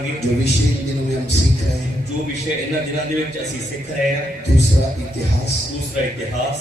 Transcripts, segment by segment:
सिखांगे। जो विषय इन दिनों में हम सीख रहे हैं, जो विषय इन दिनों ਦੇ ਵਿੱਚ ਅਸੀਂ ਸਿੱਖ ਰਹੇ ਹਾਂ। दूसरा इतिहास, दूसरा इतिहास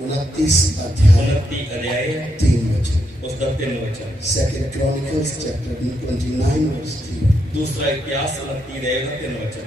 29 अध्याय 29 अध्याय 3 वचन। उसका 3 वचन। Second Chronicles chapter 29 verse 3। दूसरा इतिहास 29 अध्याय का 3 वचन।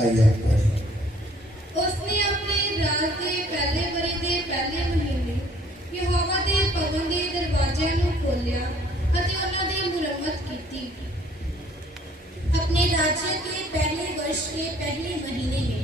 आइए आप पढ़ें। उसने अपने राज के पहले बरे के पहले महीने यहोवा के भवन के दरवाज़िਆਂ ਨੂੰ खोलिया ਅਤੇ ਉਹਨਾਂ ਦੀ ਮੁਰੰਮਤ ਕੀਤੀ। अपने राज्य के पहले वर्ष के पहले महीने में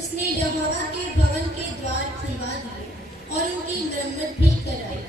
उसने यहोवा के भवन के द्वार खुलवा दिए और उनकी मरम्मत भी कराई।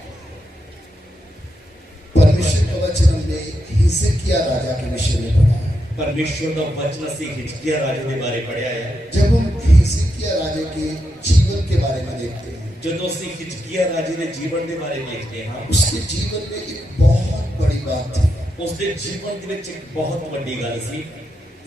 परमेश्वर का वचन हमने हिजकिय्याह राजा के विषय में पढ़ा है। परमेश्वर का वचन से हिजकिय्याह राजा के बारे पढ़ा है। जब हम हिजकिय्याह राजा के जीवन के बारे में देखते हैं, ਜਦੋਂ ਅਸੀਂ हिजकिय्याह राजा के जीवन के बारे देखते हैं, उसके जीवन में एक बहुत बड़ी बात थी। उसके जीवन के ਵਿੱਚ एक बहुत बड़ी गल सी।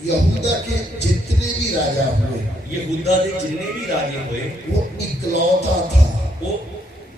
यहूदा के जितने भी राजा हुए, यहूदा के जितने भी राजे हुए, वो इकलौता था, वो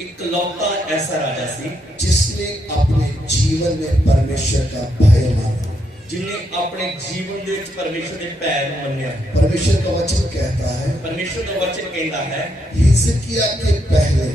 इकलौता ऐसा राजा सी जिसने अपने जीवन में परमेश्वर का भय माना, जिन्हें अपने जीवन के परमेश्वर के पैर मन्या। परमेश्वर का वचन कहता है, परमेश्वर का वचन कहता है, हिजकिय्याह के पहले,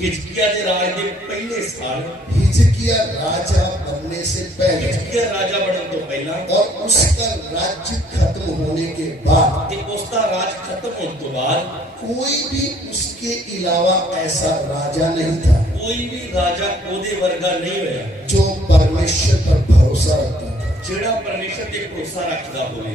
हिजकिय्याह के राज के पहले साल, हिजकिय्याह राजा बनने से पहले हिजकिय्याह राजा बनने तो पहला और उसका राज्य खत्म होने के बाद, ते उसका राज खत्म होने तो बाद कोई भी उसके अलावा ऐसा राजा नहीं था कोई भी राजा ओदे वर्गा नहीं होया जो परमेश्वर पर भरोसा रखता था, जेड़ा परमेश्वर पे भरोसा रखता होवे।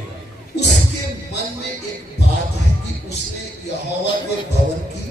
उसके मन में एक बात है कि उसने यहोवा के भवन की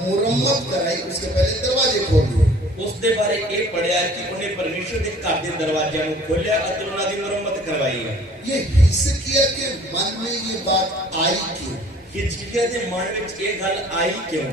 मुरम्मत कराई, उसके पहले दरवाजे खोल दिए। उसके बारे ये पढ़िया कि उन्हें परमेश्वर के घर के दरवाजे को खोलिया और उन्होंने दी मुरम्मत करवाई है। ये हिजकिय्याह के मन में ये बात आई क्यों? हिजकिय्याह के मन में ये गल आई क्यों?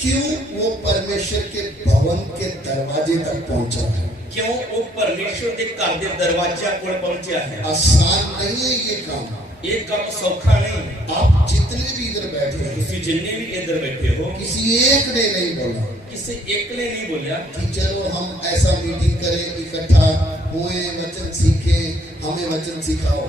क्यों वो परमेश्वर के भवन के दरवाजे तक पहुंचा है? क्यों वो परमेश्वर के घर के दरवाजे को पहुंचा है? आसान नहीं है ये काम, ये काम सौखा नहीं। आप जितने भी इधर बैठे हैं, किसी जिन्ने भी इधर बैठे हो, किसी एक ने नहीं बोला किसी एक ने नहीं बोला कि चलो हम ऐसा मीटिंग करें, इकट्ठा हुए, वचन सीखे, हमें वचन सिखाओ।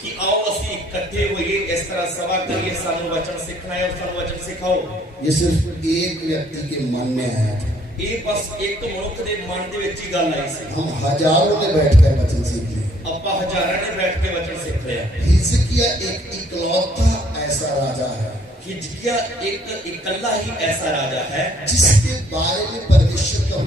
कि आओ असी इकट्ठे होइए, इस तरह सभा करिए, सानू वचन सीखना है और सानू वचन सिखाओ। ये सिर्फ एक व्यक्ति के मन में आया था। ये बस एक मनुष्य के मन दे विच ही गल आई सी। हम हजारों ने बैठकर वचन सीख लिए, ਆਪਾਂ हजारों ने बैठ के वचन सीख लिया। हिजकिय्याह एक इकलौता ऐसा राजा है हिजकिय्याह एक इकल्ला ही ऐसा राजा है जिसके बारे में परमेश्वर का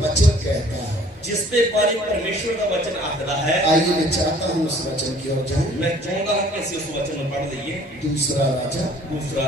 वचन कहता है। जिसके बारे परमेश्वर का वचन आखदा है। आइए मैं चाहता हूँ उस वचन की ओर जाएं। मैं चाहूंगा कि इस वचन को पढ़ लइए। दूसरा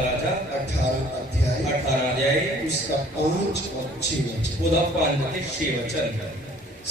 राजा 18 अध्याय उसका 5 और 6 वचन। ओदा 5 के 6 वचन।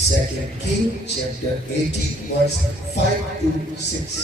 Second Kings chapter 18 verse 5 to 6।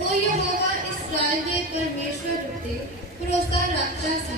ਉਹ ਯਹੋਵਾ ਇਸਰਾਇਲ ਦੇ ਪਰਮੇਸ਼ਵਰ ਉੱਤੇ ਭਰੋਸਾ ਰੱਖਦਾ ਸੀ,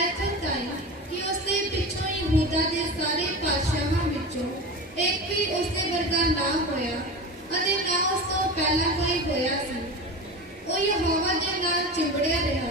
ਇੱਥੋਂ ਤਾਈਂ ਕਿ ਉਸਦੇ ਪਿੱਛੋਂ ਯਹੂਦਾ ਦੇ ਸਾਰੇ ਪਾਤਸ਼ਾਹਾਂ ਵਿੱਚੋਂ ਇੱਕ ਵੀ ਉਸਦੇ ਵਰਗਾ ਨਾ ਹੋਇਆ ਅਤੇ ਨਾ ਉਸ ਤੋਂ ਪਹਿਲਾਂ ਕੋਈ ਹੋਇਆ ਸੀ। ਉਹ ਯਹੋਵਾ ਦੇ ਨਾਲ ਚਿੰਬੜਿਆ ਰਿਹਾ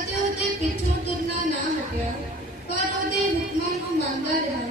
ਅਤੇ ਉਹਦੇ ਪਿੱਛੋਂ ਤੁਰਨਾ ਨਾ ਹਟਿਆ, ਪਰ ਉਹਦੇ ਹੁਕਮਾਂ ਨੂੰ ਮੰਨਦਾ ਰਿਹਾ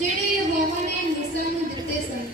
ਜਿਹੜੇ ਯਹੋਵਾ ਨੇ मूसा ਨੂੰ ਦਿੱਤੇ ਸਨ।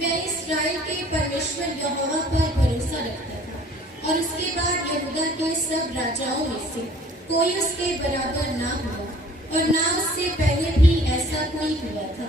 वह इस्राएल के परमेश्वर यहोवा पर भरोसा रखता था और उसके बाद यहूदा के सब राजाओं में से कोई उसके बराबर ना हुआ और ना उससे पहले भी ऐसा कोई हुआ था।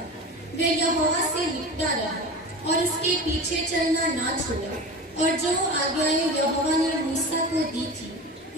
वह यहोवा से लिपटा रहा और उसके पीछे चलना ना छोड़ा और जो आज्ञाएं यहोवा ने मूसा को दी थी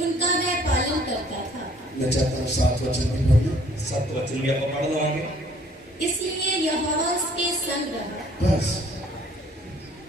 उनका वह पालन करता था। मैं चाहता हूँ 7 वचन भी पढ़ना। 7 वचन भी आप पढ़ लवांगे। इसलिए यहोवा उसके संग रहा। बस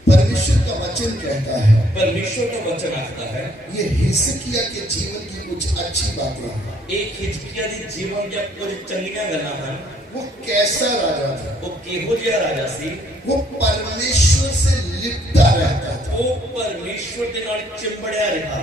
परमेश्वर का वचन कहता है, परमेश्वर का वचन आता है। ये हिजकिय्याह के जीवन की कुछ अच्छी बातें हैं। एक हिजकिय्याह के जीवन के कुछ चंगियां गल्लां हैं। वो कैसा राजा था? वो केहो जिहा राजा सी? वो परमेश्वर से लिपटा रहता था, वो परमेश्वर के नाल चिंबड़िया रहा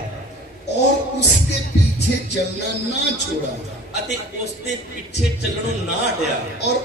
और उसके पीछे चलना ना छोड़ा अते उसके पीछे चलनों ना हटिया। और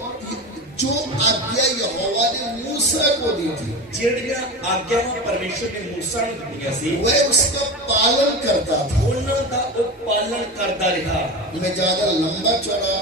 जो आज्ञा यहोवा ने मूसा को दी थी, जेड़ियां आज्ञावां परमेश्वर ने मूसा नूं दित्तियां सी, वह उसका पालन करता था। उन्हां दा वो पालन करता रहा। मैं ज्यादा लंबा चौड़ा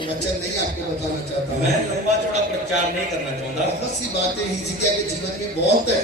वचन नहीं आपको बताना चाहता हूँ। मैं लंबा चौड़ा प्रचार नहीं करना चाहता। बहुत सी बातें हिजकिय्याह के जीवन में बहुत है।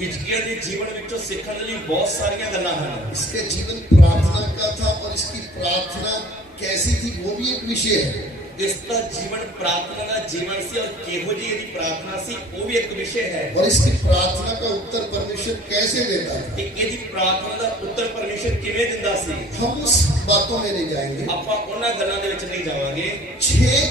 हिजकिय्याह के जीवन विचों सीखने के लिए बहुत सारियां गल्लां हैं। इसके जीवन प्रार्थना का था और इसकी प्रार्थना कैसी थी वो भी एक विषय है। इसका जीवन प्रार्थना का जीवन से और केहो जी यदि प्रार्थना सी वो भी एक विषय है। और इसकी प्रार्थना का उत्तर परमेश्वर कैसे देता है, कि यदि प्रार्थना का उत्तर परमेश्वर किवें दिंदा सी, हम उस बातों में नहीं जाएंगे। ਆਪਾਂ ਉਹਨਾਂ ਗੱਲਾਂ ਦੇ ਵਿੱਚ ਨਹੀਂ ਜਾਵਾਂਗੇ। 6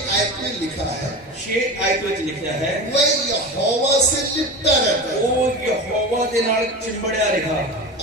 आयत में लिखा है, 6 आयत ਵਿੱਚ ਲਿਖਿਆ ਹੈ, वह यहोवा से लिपटा रहता है ਉਹ ਯਹੋਵਾ ਦੇ ਨਾਲ ਚਿੰਬੜਿਆ ਰਿਹਾ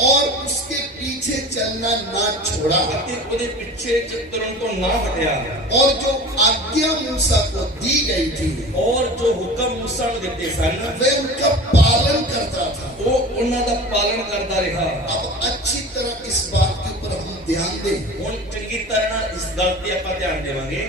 और उसके पीछे चलना ना छोड़ा। ਅਤੇ ਉਹਦੇ ਪਿੱਛੇ ਤੁਰਨ ਤੋਂ ਨਾ ਹਟਿਆ। और जो आज्ञा मूसा को दी गई थी ਔਰ ਜੋ ਹੁਕਮ मूसा ਨੂੰ ਦਿੱਤੇ ਸਨ वह उनका पालन करता था। ਉਹ ਉਹਨਾਂ ਦਾ ਪਾਲਣ ਕਰਦਾ ਰਿਹਾ। अब अच्छी तरह इस बात के ऊपर हम ध्यान दें। ਹੁਣ ਚੰਗੀ ਤਰ੍ਹਾਂ ਨਾਲ ਇਸ ਗੱਲ ਤੇ ਆਪਾਂ ਧਿਆਨ ਦੇਵਾਂਗੇ।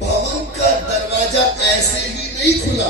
भवन का दरवाजा ऐसे ही नहीं खुला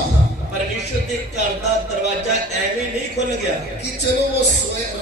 परमेश्वर के घर का दरवाजा ऐਵੇਂ नहीं खुल गया कि चलो वो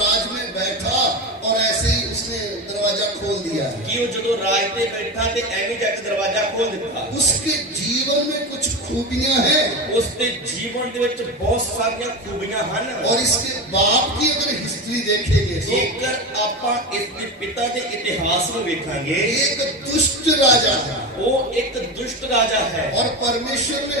राज में बैठा और ऐसे ही उसने दरवाजा खोल दिया। कि वो जो राज पे बैठा ते ऐਵੇਂ जाके दरवाजा खोल दिता। उसके जीवन में कुछ खूबियां हैं उसके जीवन दे विच बहुत सारियां खूबियां हन। और इसके बाप की अगर हिस्ट्री देखेंगे तो जेकर आपां इसके पिता के इतिहास को देखांगे, एक दुष्ट राजा है वो एक दुष्ट राजा है और परमेश्वर ने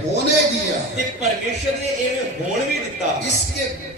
होने दिया। ते परमेश्वर ने एवें होण भी दिता।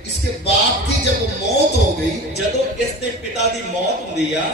इसके बाप की जब मौत हो गई, जदों इसके पिता की मौत हुंदी आ,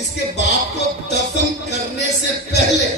इसके बाप को दफन करने से पहले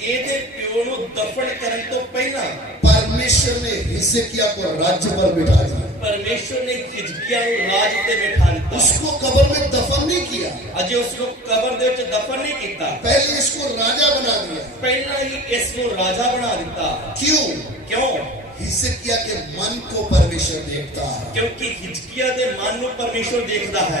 ਇਹਦੇ ਪਿਓ ਨੂੰ ਦਫਨ ਕਰਨ ਤੋਂ ਪਹਿਲਾਂ परमेश्वर ने हिजकिय्याह को राज्य पर बिठा दिया। परमेश्वर ने हिजकिय्याह ਨੂੰ ਰਾਜ ਤੇ ਬਿਠਾ ਦਿੱਤਾ। उसको कब्र में दफन नहीं किया, ਅਜੇ ਉਸ ਨੂੰ ਕਬਰ ਦੇ ਵਿੱਚ ਦਫਨ ਨਹੀਂ ਕੀਤਾ, पहले इसको राजा बना दिया। ਪਹਿਲਾਂ ਹੀ ਇਸ ਨੂੰ ਰਾਜਾ ਬਣਾ ਦਿੱਤਾ। क्यों? ਕਿਉਂ? हिजकिय्याह के मन को परमेश्वर देखता है। ਕਿਉਂਕਿ ਹਿਜਕਿय्याह ਦੇ ਮਨ ਨੂੰ ਪਰਮੇਸ਼ਰ ਦੇਖਦਾ ਹੈ।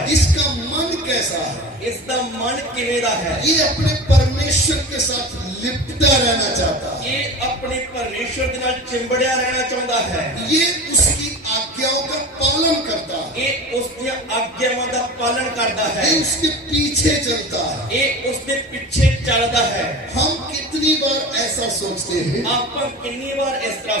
इसका मन कैसा है? ਇਸ ਦਾ ਮਨ ਕਿਵੇਂ ਦਾ ਹੈ? ये अपने परमेश्वर के साथ लिपटा रहना चाहता है। ਇਹ ਆਪਣੇ ਪਰਮੇਸ਼ਰ ਦੇ ਨਾਲ ਚਿੰਬੜਿਆ ਰਹਿਣਾ ਚਾਹੁੰਦਾ ਹੈ। ये उसकी आज्ञाओं का पालन करता है। ਇਹ ਉਸ ਦੀਆਂ ਆਗਿਆਵਾਂ ਦਾ ਪਾਲਨ ਕਰਦਾ ਹੈ। ये उसके पीछे चलता है। ਇਹ ਉਸ ਦੇ ਪਿੱਛੇ ਚੱਲਦਾ ਹੈ। हम कितनी बार ऐसा सोचते हैं ਆਪਾਂ ਕਿੰਨੀ ਵਾਰ ਇਸ ਤਰ੍ਹਾਂ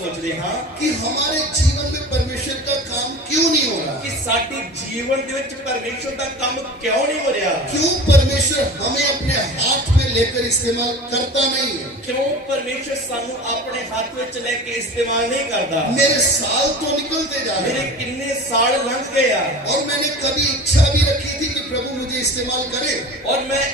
ਸੋਚਦੇ ਹਾਂ कि हमारे जीवन में परमेश्वर का काम क्यों नहीं हो रहा? ਕਿ ਸਾਡੇ ਜੀਵਨ ਦੇ ਵਿੱਚ ਪਰਮੇਸ਼ਰ ਦਾ ਕੰਮ ਕਿਉਂ ਨਹੀਂ ਹੋ ਰਿਹਾ? क्यों परमेश्वर हमें अपने हाथ में लेकर इस्तेमाल करता नहीं है? क्यों परमेश्वर सानू अपने हाथ में ले के इस्तेमाल नहीं करता? मेरे साल तो निकलते जा रहे मेरे हैं कितने साल लंघ गया और मैंने कभी इच्छा भी रखी थी कि प्रभु मुझे इस्तेमाल करे, और मैं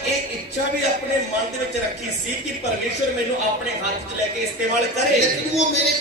एक इच्छा भी अपने मन दे विच रखी सी कि परमेश्वर मैनू अपने हाथ च लेके इस्तेमाल करे, लेकिन वो मेरे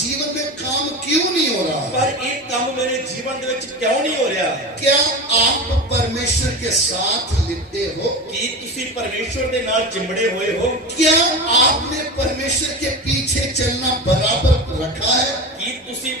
जीवन में काम क्यों नहीं हो रहा? पर एक काम मेरे जीवन दे विच क्यों नहीं हो रहा? क्या आप परमेश्वर के साथ लिपटे हो? कि तुसी परमेश्वर दे नाल चिंबड़े हुए हो? क्या आपने परमेश्वर के पीछे चलना बराबर रखा है? कि तुसी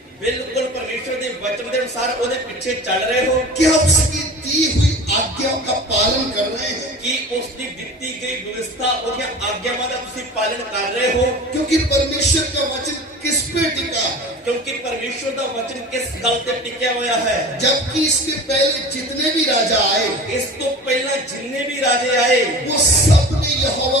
बिल्कुल परमेश्वर दे वचन दे अनुसार ओदे पीछे चल रहे हो? क्या उसकी दी हुई आज्ञाओं का पालन कर रहे हैं? कि उसकी दित्ती गई व्यवस्था और आज्ञावां दा तुसी पालन कर रहे हो? क्योंकि परमेश्वर का वचन किस पे टिका है? क्योंकि परमेश्वर का वचन किस गल ते टिकिया हुआ है? जबकि इसके पहले जितने भी राजा आए, इस तो पहला जिन्ने भी राजे आए वो सब ने यहोवा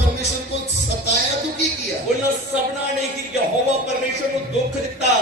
परमेश्वर को सताया, दुखी किया। उन सबना ने कि यहोवा परमेश्वर को दुख दिता।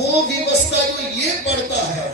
वो व्यवस्था जो ये पढ़ता है,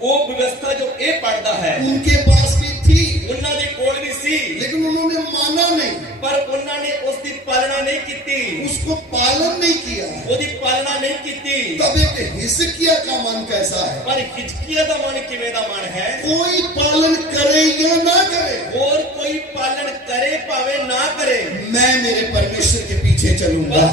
वो व्यवस्था जो ये पढ़ता है उनके पास भी थी, उन्होंने कोल भी सी, लेकिन उन्होंने माना नहीं, पर उन्होंने उसकी पालना नहीं की, उसको पालन नहीं किया। उसकी पालना नहीं की। तब एक हिजकिय्याह का मन कैसा है? पर हिजकिय्याह दा मन किवें दा मन है? कोई पालन करे या ना करे, और कोई पालन करे पावे ना करे, मैं मेरे परमेश्वर के पीछे चलूंगा,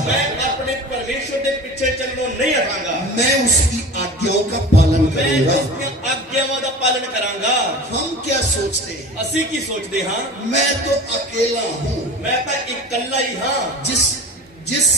पर मैं अपने परमेश्वर के पीछे चलनो नहीं हटांगा, मैं उसकी आज्ञाओं का पालन मैं करूंगा। उसकी आज्ञावां दा पालन करांगा। हम क्या सोचते हैं? ਅਸੀਂ ਕੀ ਸੋਚਦੇ ਹਾਂ? मैं तो अकेला हूँ। मैं तो इकल्ला ही हाँ। जिस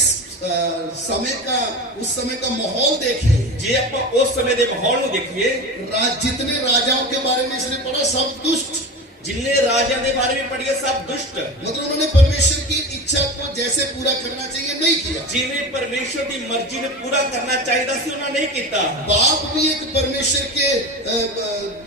समय का उस समय का माहौल देखे, जे ਆਪਾਂ ਉਸ ਸਮੇਂ ਦੇ ਮਾਹੌਲ ਨੂੰ ਦੇਖੀਏ, जितने राजाओं के बारे में इसने पढ़ा सब दुष्ट, जिन्ने राजा के बारे में पढ़िए सब दुष्ट, मतलब उन्होंने परमेश्वर की इच्छा को जैसे पूरा करना चाहिए नहीं किया। जिन्हें परमेश्वर की मर्जी ने पूरा करना चाहिए सी उन्होंने नहीं किया। बाप भी एक परमेश्वर के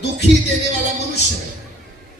दुखी देने वाला मनुष्य है।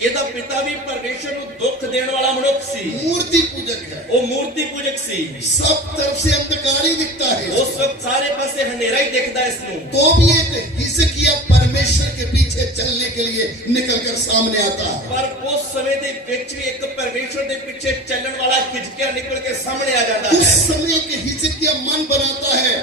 ਇਹਦਾ ਪਿਤਾ ਵੀ ਪਰਮੇਸ਼ਰ ਨੂੰ ਦੁੱਖ ਦੇਣ ਵਾਲਾ ਮਨੁੱਖ ਸੀ। मूर्ति पूजक है, ਉਹ ਮੂਰਤੀ ਪੂਜਕ ਸੀ। सब तरफ से अंधकार ही दिखता है। ਉਸ ਵਕਤ ਸਾਰੇ ਪਾਸੇ ਹਨੇਰਾ ਹੀ ਦਿਖਦਾ ਇਸ ਨੂੰ। तो भी एक हिजकिय्याह परमेश्वर के पीछे चलने के लिए निकलकर सामने आता है। ਪਰ ਉਸ ਸਮੇਂ ਦੇ ਵਿੱਚ ਵੀ ਇੱਕ ਪਰਮੇਸ਼ਰ ਦੇ ਪਿੱਛੇ ਚੱਲਣ ਵਾਲਾ ਹਿਜਕਿय्याह ਨਿਕਲ ਕੇ ਸਾਹਮਣੇ ਆ ਜਾਂਦਾ उस ਹੈ। समय के हिजकिय्याह मन बनाता है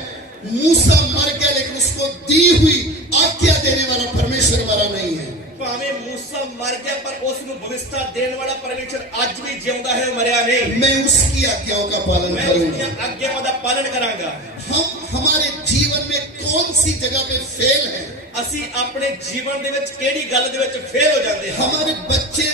मूसा मर गया, लेकिन उसको दी हुई आज्ञा देने वाला परमेश्वर वाला नहीं है। ਭਾਵੇਂ ਮੂਸਾ ਮਰ ਗਿਆ ਪਰ ਉਸ ਨੂੰ ਭਵਿਸ਼ਤਾ ਦੇਣ ਵਾਲਾ ਪਰਮੇਸ਼ਰ ਅੱਜ ਵੀ ਜਿਉਂਦਾ ਹੈ, ਉਹ ਮਰਿਆ ਨਹੀਂ। मैं उसकी आज्ञाओं का पालन ਮੈਂ करूंगा। ਉਸਦੀਆਂ ਆਗਿਆਵਾਂ ਦਾ ਪਾਲਨ ਕਰਾਂਗਾ। हम हमारे जीवन में कौन सी जगह पे फेल हैं? ਅਸੀਂ ਆਪਣੇ ਜੀਵਨ ਦੇ ਵਿੱਚ ਕਿਹੜੀ ਗੱਲ ਦੇ ਵਿੱਚ ਫੇਲ ਹੋ ਜਾਂਦੇ ਹਾਂ? हमारे बच्चे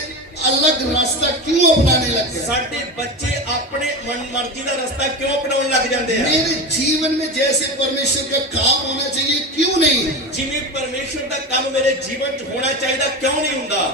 अलग रास्ता क्यों अपनाने लग गए? ਸਾਡੇ ਬੱਚੇ ਆਪਣੇ ਮਨਮਰਜ਼ੀ ਦਾ ਰਸਤਾ ਕਿਉਂ ਅਪਣਾਉਣ ਲੱਗ ਜਾਂਦੇ ਆ? मेरे जीवन में जैसे परमेश्वर का काम होना चाहिए क्यों नहीं है? ਜਿਵੇਂ ਪਰਮੇਸ਼ਰ ਦਾ ਕੰਮ ਮੇਰੇ ਜੀਵਨ 'ਚ ਹੋਣਾ ਚਾਹੀਦਾ ਕਿਉਂ ਨਹੀਂ ਹੁੰਦਾ?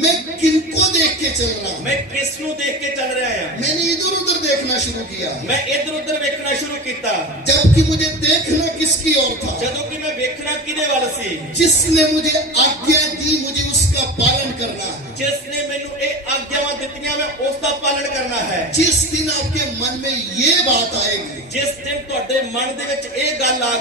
मैं किनको देख के चल रहा हूं? ਮੈਂ ਕਿਸ ਨੂੰ ਦੇਖ ਕੇ ਚੱਲ ਰਿਹਾ ਹਾਂ? मैंने इधर उधर देखना शुरू किया, ਮੈਂ ਇੱਧਰ ਉੱਧਰ ਵੇਖਣਾ ਸ਼ੁਰੂ ਕੀਤਾ, जबकि मुझे देखना किसकी ओर था? ਜਦੋਂ कि मैं ਵੇਖਣਾ ਕਿਹਦੇ ਵੱਲ ਸੀ? जिसने मुझे आज्ञा दी, मुझे उसका पालन करना है। ਜਿਸ ਨੇ ਮੈਨੂੰ ਇਹ ਆਗਿਆਵਾਂ ਦਿੱਤੀਆਂ ਮੈਂ ਉਸ ਦਾ ਪਾਲਣ ਕਰਨਾ ਹੈ। जिस दिन आपके मन में ये बात आएगी, ਜਿਸ ਦਿਨ ਤੁਹਾਡੇ ਮਨ ਦੇ ਵਿੱਚ ਇਹ ਗੱਲ ਆ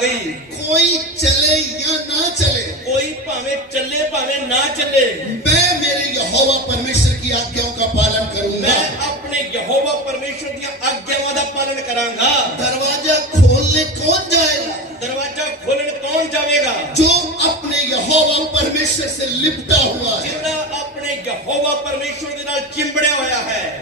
ਗਈ, कोई चले या ना चले, ਕੋਈ ਭਾਵੇਂ ਚੱਲੇ ਭਾਵੇਂ ਨਾ ਚੱਲੇ, मैं मेरे यहोवा परमेश्वर की आज्ञाओं का पालन करूंगा। ਮੈਂ ਆਪਣੇ ਯਹੋਵਾ ਪਰਮੇਸ਼ਰ ਦੀਆਂ ਆਗਿਆਵਾਂ ਦਾ ਪਾਲਨ ਕਰਾਂਗਾ। दरवाजा खोलने कौन जाएगा? ਦਰਵਾਜ਼ਾ ਖੋਲਣ ਕੌਣ ਜਾਵੇਗਾ? जो अपने यहोवा परमेश्वर से लिपटा हुआ है। ਜਿਹੜਾ ਆਪਣੇ ਯਹੋਵਾ ਪਰਮੇਸ਼ਰ ਦੇ ਨਾਲ ਚਿੰਬੜਿਆ ਹੋਇਆ ਹੈ।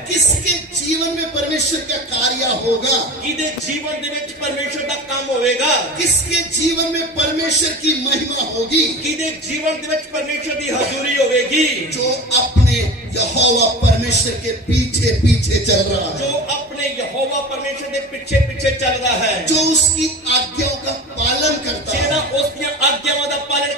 किसके जीवन में परमेश्वर का कार्य होगा? ਕਿਹਦੇ ਜੀਵਨ ਦੇ ਵਿੱਚ ਪਰਮੇਸ਼ਰ ਦਾ ਕੰਮ ਹੋਵੇਗਾ? किसके जीवन में परमेश्वर की महिमा होगी? ਕਿਹਦੇ ਜੀਵਨ ਦੇ ਵਿੱਚ ਪਰਮੇਸ਼ਰ ਦੀ ਹਜ਼ੂਰੀ ਹੋਵੇਗੀ? जो अपने यहोवा परमेश्वर के पीछे पीछे चल रहा ਜੋ है, ਆਪਣੇ ਯਹੋਵਾ ਪਰਮੇਸ਼ਰ ਦੇ ਪਿੱਛੇ ਪਿੱਛੇ ਚੱਲਦਾ ਹੈ, जो उसकी आज्ञाओं का पालन करता ਜਿਹੜਾ है। ਉਸ ਦੀਆਂ ਆਗਿਆਵਾਂ ਦਾ ਪਾਲਨ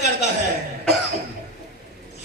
ਕਰਦਾ ਹੈ।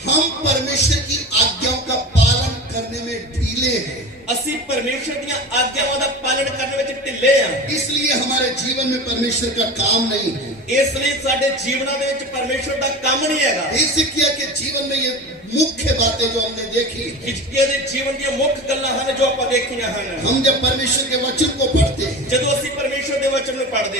हम परमेश्वर की आज्ञाओं का पालन करने में ढीले हैं, ਅਸੀਂ ਪਰਮੇਸ਼ਰ ਦੀਆਂ ਆਗਿਆਵਾਂ ਦਾ ਪਾਲਨ ਕਰਨ ਵਿੱਚ ਢਿੱਲੇ ਆ। इसलिए हमारे जीवन में परमेश्वर का काम नहीं है। ਇਸ ਲਈ ਸਾਡੇ ਜੀਵਨਾਂ ਦੇ ਵਿੱਚ ਪਰਮੇਸ਼ਰ ਦਾ ਕੰਮ ਨਹੀਂ ਹੈਗਾ। हिजकिय्याह के जीवन में ये मुख्य बातें जो हमने देखी, ਹਿਜਕੀਆ ਦੇ ਜੀਵਨ ਦੀਆਂ ਮੁੱਖ ਗੱਲਾਂ ਹਨ ਜੋ ਆਪਾਂ ਵੇਖੀਆਂ ਹਨ। हम जब परमेश्वर के वचन को पढ़ते हैं, ਜਦੋਂ ਅਸੀਂ ਪਰਮੇਸ਼ਰ ਦੇ ਵਚਨ ਨੂੰ ਪੜ੍ਹਦੇ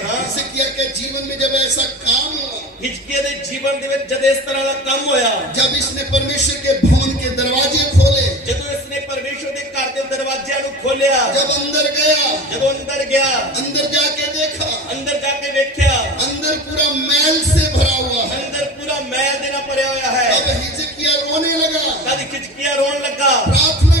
ਹਾਂ, हिजकिय्याह के जीवन में जब ऐसा काम हुआ, ਹਿਜਕੀਆ ਦੇ ਜੀਵਨ ਦੇ ਵਿੱਚ ਜਦ ਇਸ ਤਰ੍ਹਾਂ ਦਾ ਕੰਮ ਹੋਇਆ, जब इसने परमेश्वर के भवन के दरवाजे खोले, ਜਦੋਂ ਇਸਨੇ ਪਰਮੇਸ਼ਰ ਦੇ ਘਰ ਦੇ ਦਰਵਾਜ਼ਿਆਂ ਨੂੰ ਖੋਲਿਆ, जब अंदर गया, ਜਦੋਂ ਅੰਦਰ ਗਿਆ, अंदर जाके देखा, ਅੰਦਰ ਜਾ ਕੇ ਵੇਖਿਆ, अंदर पूरा मैल से भरा हुआ है। ਅੰਦਰ ਪੂਰਾ ਮੈਲ ਦੇ ਨਾਲ ਭਰਿਆ ਹੋਇਆ ਹੈ। अब हिजकिय्याह रोने लगा, ਤਦ ਹਿਜਕੀਆ ਰੋਣ ਲੱਗਾ, प्रार्थना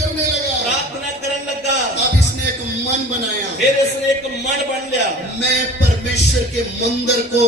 करने लगा। ਪ੍ਰਾਰਥਨਾ ਕਰਨ ਲੱਗਾ। अब इसने एक मन बनाया, ਫਿਰ ਇਸਨੇ ਇੱਕ ਮਨ ਬਣ ਲਿਆ, मैं परमेश्वर के मंदिर को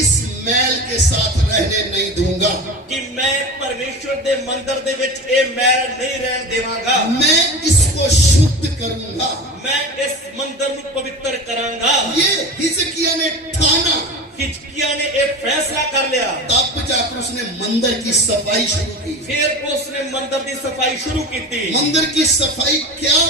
इस मैल के साथ रहने नहीं दूंगा। ਕਿ ਮੈਂ ਪਰਮੇਸ਼ਰ ਦੇ ਮੰਦਿਰ ਦੇ ਵਿੱਚ ਇਹ ਮੈਲ ਨਹੀਂ ਰਹਿਣ ਦੇਵਾਂਗਾ। मैं इसको शुद्ध करूंगा। ਮੈਂ ਇਸ ਮੰਦਿਰ ਨੂੰ ਪਵਿੱਤਰ ਕਰਾਂਗਾ। ये हिजकिय्याह ने ठाना, हिजकिय्याह ने एक फैसला कर लिया। तब जाकर उसने मंदिर की सफाई शुरू की। फिर उसने मंदिर की सफाई शुरू की थी। मंदिर की सफाई क्या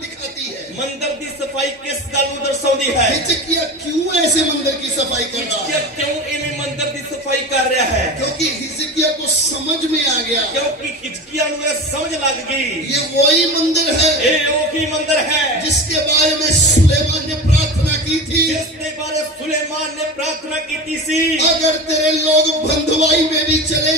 दिखाती है? मंदिर की सफाई किस गल नूं दर्शाउंदी है? हिजकिय्याह क्यों ऐसे मंदिर की सफाई कर रहा है? हिजकिय्याह क्यों इन्हें मंदिर की सफाई कर रहा है? क्योंकि हिजकिय्याह को समझ में आ गया, क्योंकि हिजकिय्याह नूं यह समझ लग गई, ये वही मंदिर है ये वही मंदिर है जिसके बारे में सुलेमान ने प्रार्थना की थी। जिसके बारे सुलेमान ने प्रार्थना की थी सी। अगर तेरे लोग बंधुआई में भी चले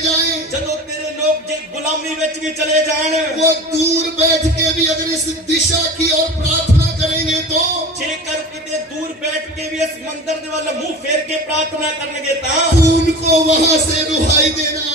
जाएं, जदों तेरे लोग जे गुलामी विच भी चले जान, वो दूर बैठ के भी अगर इस दिशा की ओर प्रार्थना करेंगे तो जेकर किते दूर बैठ के भी इस मंदिर दे वाल मुंह फेर के प्रार्थना करनगे तां तू उनको वहां से रुहाई देना,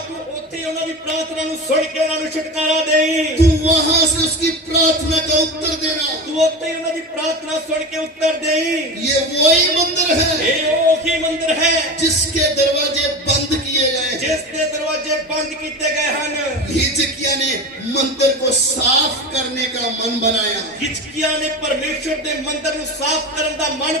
तू उत्थे उन्हां दी प्रार्थना नूं सुन के उन्हां नूं छुटकारा देई, तू वहां से उसकी प्रार्थना का उत्तर देना। तू उत्थे उन्हां दी प्रार्थना सुन के उत्तर देई। ये वही मंदिर है ये वही मंदिर है जिसके दरवाजे बंद किए गए, जिसके दरवाजे बंद किए गए हैं। हिजकिय्याह ने मंदिर को साफ करने का मन बनाया। हिजकिय्याह ने परमेश्वर दे मंदिर नूं साफ करन दा मन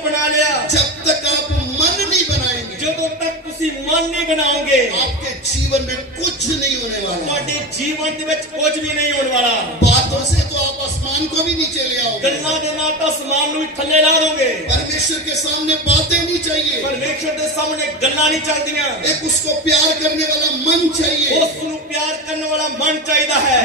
बना लिया। जब तक आप मन नहीं बनाएंगे, जदों तक तुसी मन नहीं बनाओगे, आपके जीवन में कुछ नहीं होने वाला। ਤੁਹਾਡੇ ਜੀਵਨ ਦੇ ਵਿੱਚ ਕੁਝ ਵੀ ਨਹੀਂ ਹੋਣ ਵਾਲਾ। बातों से तो आप आसमान आसमान को भी नीचे ले आओगे। ਗੱਲਾਂ ਦੇ ਨਾਲ ਤਾਂ ਅਸਮਾਨ ਨੂੰ ਵੀ ਥੱਲੇ ਲਾ ਦੋਗੇ। परमेश्वर के सामने बातें नहीं चाहिए, ਪਰਮੇਸ਼ਰ ਦੇ ਸਾਹਮਣੇ ਗੱਲਾਂ ਨਹੀਂ ਚੱਲਦੀਆਂ। एक उसको प्यार करने वाला मन चाहिए। ਉਸ ਨੂੰ ਪਿਆਰ ਕਰਨ ਵਾਲਾ ਮਨ ਚਾਹੀਦਾ ਹੈ।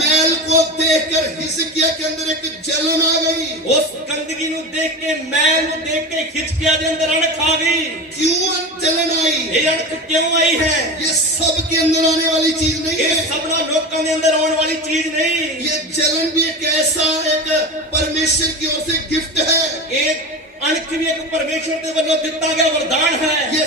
मैल को देखकर हिजकिय्याह के अंदर एक जलन आ गई। ਉਸ ਗੰਦਗੀ ਨੂੰ ਦੇਖ ਕੇ ਮੈਲ ਨੂੰ ਦੇਖ ਕੇ ਹਿਜਕਿय्याह ਦੇ ਅੰਦਰ ਅਣਖ ਆ ਗਈ। क्यों जलन आई? ਇਹ ਅਣਖ ਕਿਉਂ ਆਈ ਹੈ? ये सब के अंदर आने वाली चीज नहीं ਇਹ है। ਸਭਨਾ ਲੋਕਾਂ ਦੇ ਅੰਦਰ ਆਉਣ ਵਾਲੀ ਚੀਜ਼ ਨਹੀਂ। ये जलन भी एक ऐसा एक परमेश्वर की ओर से गिफ्ट है। ਇਹ ਅਣਖ ਵੀ ਇੱਕ ਪਰਮੇਸ਼ਰ ਦੇ ਵੱਲੋਂ ਦਿੱਤਾ ਗਿਆ ਵਰਦਾਨ ਹੈ। ये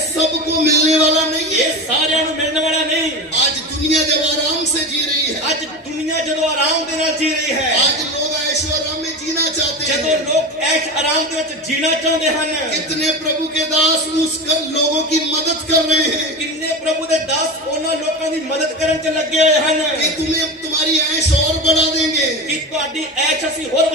सबको मिलने वाला नहीं है। ਇਹ ਸਾਰਿਆਂ ਨੂੰ ਮਿਲਣ ਵਾਲਾ ਨਹੀਂ। आज दुनिया जब आराम से जी रही है, ਅੱਜ ਦੁਨੀਆ ਜਦੋਂ ਆਰਾਮ ਦੇ ਨਾਲ ਜੀ ਰਹੀ ਹੈ, आज लोग ऐशो आराम में जीना चाहते ਜਦੋਂ हैं। ਲੋਕ ਐਸ਼ ਆਰਾਮ ਦੇ ਵਿੱਚ ਜੀਣਾ ਚਾਹੁੰਦੇ ਹਨ, कितने प्रभु के दास उस लोगों की मदद कर रहे हैं ਕਿੰਨੇ ਪ੍ਰਭੂ ਦੇ ਦਾਸ ਉਹਨਾਂ ਲੋਕਾਂ ਦੀ ਮਦਦ ਕਰਨ 'ਚ ਲੱਗੇ ਹੋਏ ਹਨ कि तुम्हें तुम्हारी ऐश और बढ़ा देंगे, ਕਿ ਤੁਹਾਡੀ ਐਸ਼ ਅਸੀਂ ਹੋਰ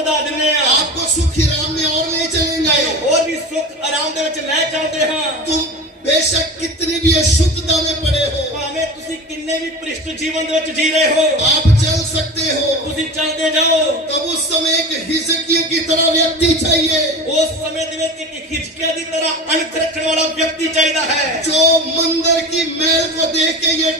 ਵਧਾ ਦਿੰਦੇ ਹਾਂ, आपको सुख राम में और ले चलेंगे। ਹੋਰ ਵੀ ਸੁੱਖ ਆਰਾਮ ਦੇ ਵਿੱਚ ਲੈ ਚੱਲਦੇ ਹਾਂ। तुम बेशक कितनी भी अशुद्धता में पड़े हो, ਭਾਵੇਂ ਤੁਸੀਂ ਕਿੰਨੇ ਵੀ ਭ੍ਰਿਸ਼ਟ ਜੀਵਨ ਦੇ ਵਿੱਚ ਜੀ ਰਹੇ ਹੋ, आप चल सकते हो। ਤੁਸੀਂ ਚੱਲਦੇ ਜਾਓ। तब उस समय एक हिजकिय्याह की तरह व्यक्ति चाहिए ਉਸ ਸਮੇਂ ਦੇ ਵਿੱਚ ਇੱਕ ਹਿਜਕਿय्याह ਦੀ ਤਰ੍ਹਾਂ ਅਣਖ ਰੱਖਣ ਵਾਲਾ ਵਿਅਕਤੀ ਚਾਹੀਦਾ ਹੈ, जो मंदिर की मैल को देख के ये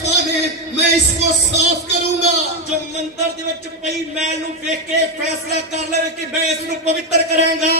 ठाने मैं इसको साफ करूंगा। ਜੋ ਮੰਦਰ ਦੇ ਵਿੱਚ ਪਈ ਮੈਲ ਨੂੰ ਵੇਖ ਕੇ ਫੈਸਲਾ ਕਰ ਲਵੇ ਕਿ ਮੈਂ ਇਸ ਨੂੰ ਪਵਿੱਤਰ ਕਰਾਂਗਾ।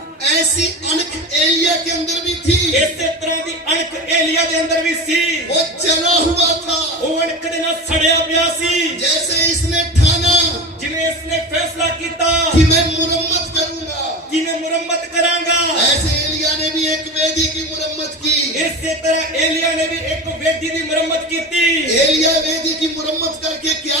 ऐसी अनख एलिया के अंदर भी थी। ਇਸੇ ਤਰ੍ਹਾਂ ਦੀ ਅਣਖ ਏਲੀਆ ਦੇ ਅੰਦਰ ਵੀ ਸੀ। वो जला हुआ था। ਉਹ ਅਣਖ ਦੇ ਨਾਲ ਸੜਿਆ ਪਿਆ ਸੀ। जैसे इसने ठाना ਜਿਵੇਂ ਇਸਨੇ ਫੈਸਲਾ ਕੀਤਾ कि मैं मुरम्मत करूंगा, ਕਿ ਮੈਂ ਮੁਰੰਮਤ ਕਰਾਂਗਾ, ऐसे एलिया ने भी एक वेदी की मुरम्मत की। ਇਸੇ ਤਰ੍ਹਾਂ ਏਲੀਆ ਨੇ ਵੀ ਇੱਕ ਵੇਦੀ ਦੀ ਮੁਰੰਮਤ ਕੀਤੀ। एलिया वेदी की मुरम्मत करके क्या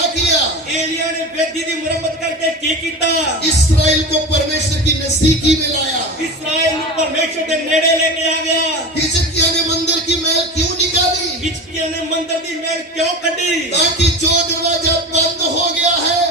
किया? ਏਲੀਆ ਨੇ ਵੇਦੀ ਦੀ ਮੁਰੰਮਤ ਕਰਕੇ ਕੀ ਕੀਤਾ? इस्राएल को परमेश्वर की नजदीकी में लाया। ਇਸਰਾਇਲ ਨੂੰ ਪਰਮੇਸ਼ਰ ਦੇ ਨੇੜੇ ਲੈ ਕੇ ਆ ਗਿਆ। हिजकिय्याह ने मंदिर की मैल क्यों निकाली? ਹਿਜਕਿय्याह ਨੇ ਮੰਦਰ ਦੀ ਮੈਲ ਕਿਉਂ ਕੱਢੀ? ताकि जो दरवाजा बंद हो गया है,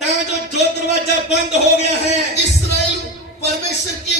ਤਾਂ ਜੋ ਦਰਵਾਜ਼ਾ ਬੰਦ ਹੋ ਗਿਆ ਹੈ, इस्राएल परमेश्वर की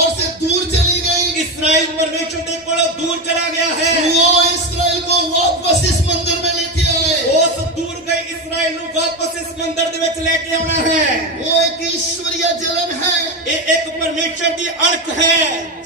ओर से दूर चली गई। ਇਸਰਾਇਲ ਪਰਮੇਸ਼ਰ ਦੇ ਕੋਲੋਂ ਦੂਰ ਚਲਾ ਗਿਆ ਹੈ। वो इस्राएल को वापस इस मंदिर में लेके आए। ਉਸ ਦੂਰ ਗਈ ਇਸਰਾਇਲ ਨੂੰ ਵਾਪਸ ਇਸ ਮੰਦਰ ਦੇ ਵਿੱਚ ਲੈ ਕੇ ਆਉਣਾ ਹੈ। वो एक ईश्वरीय जलन है। ਇਹ ਇੱਕ ਪਰਮੇਸ਼ਰ ਦੀ ਅਣਖ ਹੈ।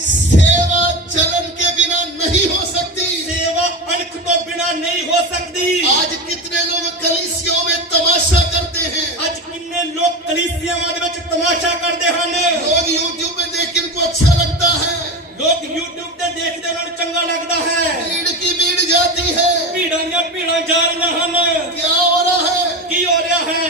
सेवा जलन के बिना नहीं हो सकती। ਸੇਵਾ ਅਣਖ ਤੋਂ ਬਿਨਾ ਨਹੀਂ ਹੋ ਸਕਦੀ। आज कितने लोग कलीसियों में तमाशा करते हैं। ਅੱਜ ਕਿੰਨੇ ਲੋਕ ਕਲੀਸਿਆਵਾਂ ਦੇ ਵਿੱਚ ਤਮਾਸ਼ਾ ਕਰਦੇ ਹਨ। लोग यूट्यूब में देख के इनको अच्छा लगता है, ਲੋਕ YouTube ਤੇ ਦੇਖਦੇ ਉਹਨਾਂ ਨੂੰ ਚੰਗਾ ਲੱਗਦਾ ਹੈ। भीड़ की भीड़ जाती है। ਭੀੜਾਂ ਦੀਆਂ ਭੀੜਾਂ ਜਾ ਰਹੀਆਂ ਹਨ। क्या हो रहा है? ਕੀ ਹੋ ਰਿਹਾ ਹੈ?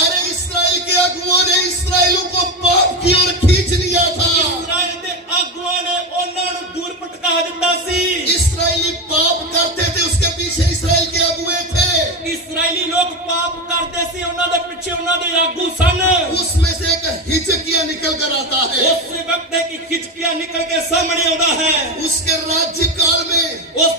अरे इस्राएल के अगुओं ने इस्राएलियों को पाप की ओर खींच लिया था। ਇਸਰਾਇਲ ਦੇ ਆਗੂਆਂ ਨੇ ਉਹਨਾਂ ਨੂੰ ਦੂਰ ਭਟਕਾ ਦਿੱਤਾ ਸੀ। इस्राएली पाप करते थे, उसके पीछे इस्राएल के अगुए थे। ਇਸਰਾਇਲੀ ਲੋਕ ਪਾਪ ਕਰਦੇ ਸੀ, ਉਹਨਾਂ ਦੇ ਪਿੱਛੇ ਉਹਨਾਂ ਦੇ ਆਗੂ ਸਨ। उसमें से एक हिजकिय्याह निकल कर आता है। ਉਸ ਵਕਤ ਇੱਕ ਹਿਜਕਿय्याह ਨਿਕਲ ਕੇ ਸਾਹਮਣੇ ਆਉਂਦਾ ਹੈ। उसके राज्यकाल में ਉਸ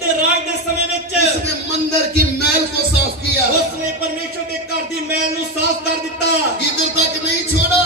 ਦੇ ਰਾਜ ਦੇ ਸਮੇਂ ਵਿੱਚ उसने मंदिर की मैल को साफ किया। ਉਸਨੇ ਪਰਮੇਸ਼ਰ ਦੇ ਘਰ ਦੀ ਮੈਲ ਨੂੰ ਸਾਫ਼ ਕਰ ਦਿੱਤਾ। इधर तक नहीं छोड़ा,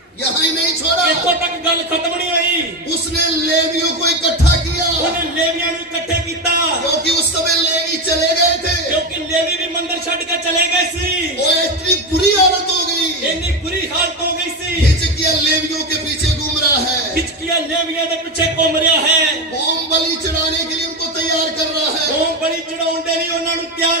यहाँ ही नहीं छोड़ा। ਇੱਥੋਂ ਤੱਕ ਗੱਲ ਖਤਮ ਨਹੀਂ ਹੋਈ। उसने लेवियों को इकट्ठा किया, ਉਹਨੇ ਲੇਵੀਆਂ ਨੂੰ ਇਕੱਠੇ ਕੀਤਾ, क्योंकि उस समय लेवी चले गए थे। ਕਿਉਂਕਿ ਲੇਵੀ ਵੀ ਮੰਦਰ ਛੱਡ ਕੇ ਚਲੇ ਗਏ ਸੀ। वो इतनी बुरी हालत हो गई। ਇੰਨੀ ਬੁਰੀ ਹਾਲਤ ਹੋ ਗਈ ਸੀ। हिजकिय्याह लेवियों के पीछे घूम रहा है, ਹਿਜਕਿय्याह ਲੇਵੀਆਂ ਦੇ ਪਿੱਛੇ ਘੁੰਮ ਰਿਹਾ ਹੈ। होम बलि चढ़ाने के लिए उनको तैयार कर रहा है। ਹੋਮ ਬਲੀ ਚੜਾਉਣ ਦੇ ਲਈ ਉਹਨਾਂ ਨੂੰ ਤਿਆਰ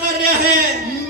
ਕਰ ਰਿਹਾ ਹੈ।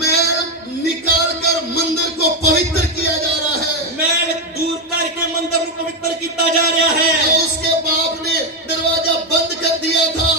मैल निकाल कर मंदिर को पवित्र किया जा रहा है। ਮੈਲ ਦੂਰ ਕਰਕੇ ਮੰਦਰ ਨੂੰ ਪਵਿੱਤਰ ਕੀਤਾ ਜਾ ਰਿਹਾ ਹੈ। तो उसके बाप ने दरवाजा बंद कर दिया था।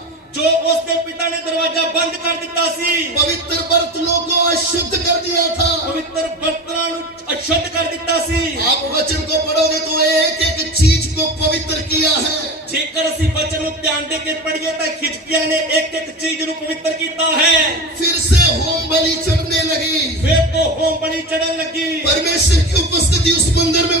ਜੋ ਉਸਦੇ ਪਿਤਾ ਨੇ ਦਰਵਾਜ਼ਾ ਬੰਦ ਕਰ ਦਿੱਤਾ ਸੀ, पवित्र बर्तनों को अशुद्ध कर दिया था। ਪਵਿੱਤਰ ਬਰਤਨਾਂ ਨੂੰ ਅਸ਼ੁੱਧ ਕਰ ਦਿੱਤਾ ਸੀ। आप वचन को पढ़ोगे तो एक एक चीज को पवित्र किया है। ਜੇਕਰ ਅਸੀਂ ਵਚਨ ਨੂੰ ਧਿਆਨ ਦੇ ਕੇ ਪੜ੍ਹੀਏ ਤਾਂ ਹਿਜਕਿय्याह ਨੇ ਇੱਕ ਇੱਕ ਚੀਜ਼ ਨੂੰ ਪਵਿੱਤਰ ਕੀਤਾ ਹੈ। फिर से होम बलि चढ़ने लगी। ਫਿਰ ਤੋਂ ਹੋਮ ਬਲੀ ਚੜਨ ਲੱਗੀ। परमेश्वर की उपस्थिति उस मंदिर में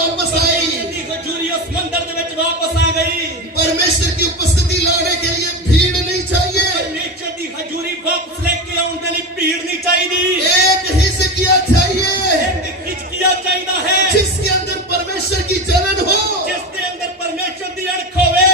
वापस आई। ਦੀ ਹਜ਼ੂਰੀ ਉਸ ਮੰਦਰ ਦੇ ਵਿੱਚ ਵਾਪਸ ਆ ਗਈ। परमेश्वर की उपस्थिति लाने के लिए भीड़ नहीं चाहिए, ਪਰਮੇਸ਼ਰ ਦੀ ਹਜ਼ੂਰੀ ਵਾਪਸ ਲੈ ਕੇ ਆਉਣ ਦੇ ਲਈ ਭੀੜ ਨਹੀਂ ਚਾਹੀਦੀ। एक हिजकिय्याह चाहिए ਇੱਕ ਹਿਜਕਿय्याह ਚਾਹੀਦਾ ਹੈ जिसके अंदर परमेश्वर की जलन हो। ਜਿਸ ਦੇ ਅੰਦਰ ਪਰਮੇਸ਼ਰ ਦੀ ਅਣਖ ਹੋਵੇ।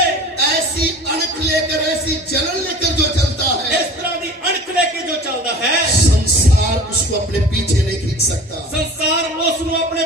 ऐसी अणख लेकर, ऐसी जलन लेकर जो चलता है, ਇਸ ਤਰ੍ਹਾਂ ਦੀ ਅਣਖ ਲੈ ਕੇ ਜੋ ਚੱਲਦਾ ਹੈ, संसार उसको अपने पीछे नहीं खींच सकता। ਸੰਸਾਰ ਉਸ ਨੂੰ ਆਪਣੇ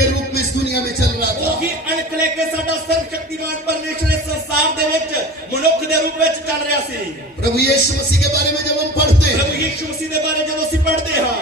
के रूप में इस दुनिया में चल रहा था। ਉਹੀ ਅਣਖ ਲੈ ਕੇ ਸਾਡਾ ਸਰਵਸ਼ਕਤੀਮਾਨ ਪਰਮੇਸ਼ਰ ਇਸ ਸੰਸਾਰ ਦੇ ਵਿੱਚ ਮਨੁੱਖ ਦੇ ਰੂਪ ਵਿੱਚ ਚੱਲ ਰਿਹਾ ਸੀ। प्रभु यीशु मसीह के बारे में जब हम पढ़ते हैं, ਪ੍ਰਭੂ ਯਿਸੂ ਮਸੀਹ ਦੇ ਬਾਰੇ ਜਦੋਂ ਅਸੀਂ ਪੜ੍ਹਦੇ ਹਾਂ,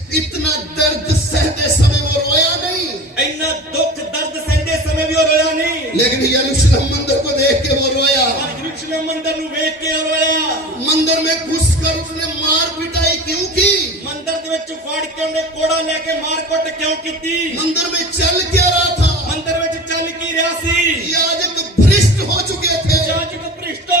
इतना दर्द सहते समय वो रोया नहीं, ਇੰਨਾ ਦੁੱਖ ਦਰਦ ਸਹਿੰਦੇ ਸਮੇਂ ਵੀ ਉਹ ਰੋਇਆ ਨਹੀਂ, लेकिन यरूशलेम मंदिर को देख के वो रोया। ਪਰ ਯਰੂਸ਼ਲਮ ਮੰਦਿਰ ਨੂੰ ਵੇਖ ਕੇ ਉਹ ਰੋਇਆ। मंदिर में घुसकर उसने मार पिटाई क्यों की? ਮੰਦਿਰ ਦੇ ਵਿੱਚ ਫੜ ਕੇ ਉਹਨੇ ਕੋੜਾ ਲੈ ਕੇ ਮਾਰ ਕੁੱਟ ਕਿਉਂ ਕੀਤੀ? मंदिर में चल क्या रहा था? ਮੰਦਿਰ ਵਿੱਚ ਚੱਲ ਕੀ ਰਿਹਾ ਸੀ? याजक भ्रष्ट हो चुके थे, ਜਾਜਕ ਭ੍ਰਿਸ਼ਟ ਹੋ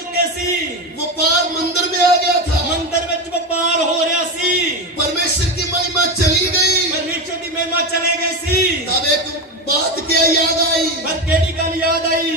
ਚੁੱਕੇ ਸੀ, व्यापार मंदिर में आ गया था, ਮੰਦਿਰ ਵਿੱਚ ਵਪਾਰ ਹੋ ਰਿਹਾ ਸੀ, परमेश्वर की महिमा चली गई। ਪਰਮੇਸ਼ਰ ਦੀ ਮਹਿਮਾ ਚਲੇ ਗਈ ਸੀ। तब एक बात क्या याद आई? ਪਰ ਕਿਹੜੀ ਗੱਲ ਯਾਦ ਆਈ?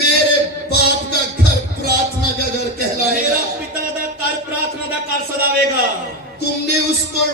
मेरे बाप का घर प्रार्थना का घर कहलाएगा। ਮੇਰਾ ਪਿਤਾ ਦਾ ਘਰ ਪ੍ਰਾਰਥਨਾ ਦਾ ਘਰ ਸਦਾਵੇਗਾ। तुमने उसको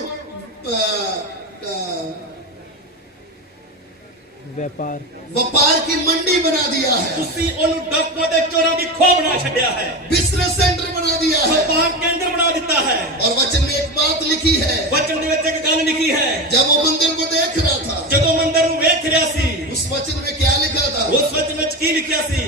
व्यापार की मंडी बना दिया है, ਤੁਸੀਂ ਉਹਨੂੰ ਡਾਕੂਆਂ ਦੇ ਚੋਰਾਂ ਦੀ ਖੋਹ ਬਣਾ ਛੱਡਿਆ ਹੈ, बिजनेस सेंटर बना दिया है। ਵਪਾਰ ਕੇਂਦਰ ਬਣਾ ਦਿੱਤਾ ਹੈ। और वचन में एक बात लिखी है, ਵਚਨ ਦੇ ਵਿੱਚ ਇੱਕ ਗੱਲ ਲਿਖੀ ਹੈ, जब वो मंदिर को देख रहा था, ਜਦੋਂ ਮੰਦਿਰ ਨੂੰ ਵੇਖ ਰਿਹਾ ਸੀ, उस वचन में क्या लिखा था? ਉਸ ਵਚਨ ਵਿੱਚ ਕੀ ਲਿਖਿਆ ਸੀ?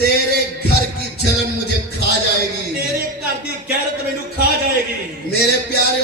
तेरे घर की जलन मुझे खा जाएगी। ਤੇਰੇ ਘਰ ਦੀ ਗੈਰਤ ਮੈਨੂੰ ਖਾ ਜਾਏਗੀ। मेरे प्यारे,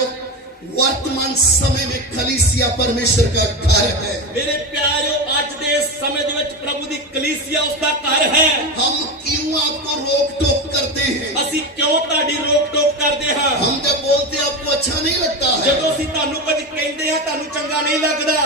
वर्तमान समय में कलीसिया परमेश्वर का घर है। ਮੇਰੇ ਪਿਆਰਿਓ, ਅੱਜ ਦੇ ਸਮੇਂ ਦੇ ਵਿੱਚ ਪ੍ਰਭੂ ਦੀ ਕਲੀਸਿਆ ਉਸ ਦਾ ਘਰ ਹੈ। हम क्यों आपको रोक टोक करते हैं? ਅਸੀਂ ਕਿਉਂ ਤੁਹਾਡੀ ਰੋਕ ਟੋਕ ਕਰਦੇ ਹਾਂ? हम जब बोलते हैं आपको अच्छा नहीं लगता है। ਜਦੋਂ ਅਸੀਂ ਤੁਹਾਨੂੰ ਕੁਝ ਕਹਿੰਦੇ ਹਾਂ ਤੁਹਾਨੂੰ ਚੰਗਾ ਨਹੀਂ ਲੱਗਦਾ।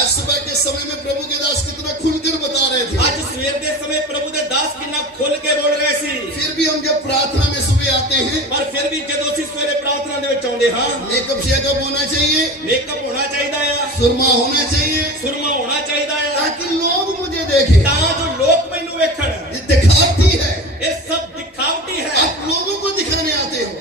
आज सुबह के समय में प्रभु के दास कितना खुलकर बता रहे थे, ਅੱਜ ਸਵੇਰ ਦੇ ਸਮੇਂ ਪ੍ਰਭੂ ਦੇ ਦਾਸ ਕਿੰਨਾ ਖੁੱਲ ਕੇ ਬੋਲ ਰਹੇ ਸੀ। फिर भी हम जब प्रार्थना में सुबह आते हैं, ਪਰ ਫਿਰ ਵੀ ਜਦੋਂ ਅਸੀਂ ਸਵੇਰੇ प्रार्थना ਦੇ ਵਿੱਚ ਆਉਂਦੇ ਹਾਂ, मेकअप शेकअप होना चाहिए, ਮੇਕਅਪ ਹੋਣਾ ਚਾਹੀਦਾ ਆ, सुरमा होना चाहिए, ਸੁਰਮਾ ਹੋਣਾ ਚਾਹੀਦਾ ਆ, ताकि लोग मुझे देखें। ਤਾਂ ਜੋ ਲੋਕ ਮੈਨੂੰ ਵੇਖਣ। ये दिखाती है, ਇਹ ਸਭ ਦਿਖਾਵਟੀ ਹੈ। आप लोगों को दिखाने आते हो,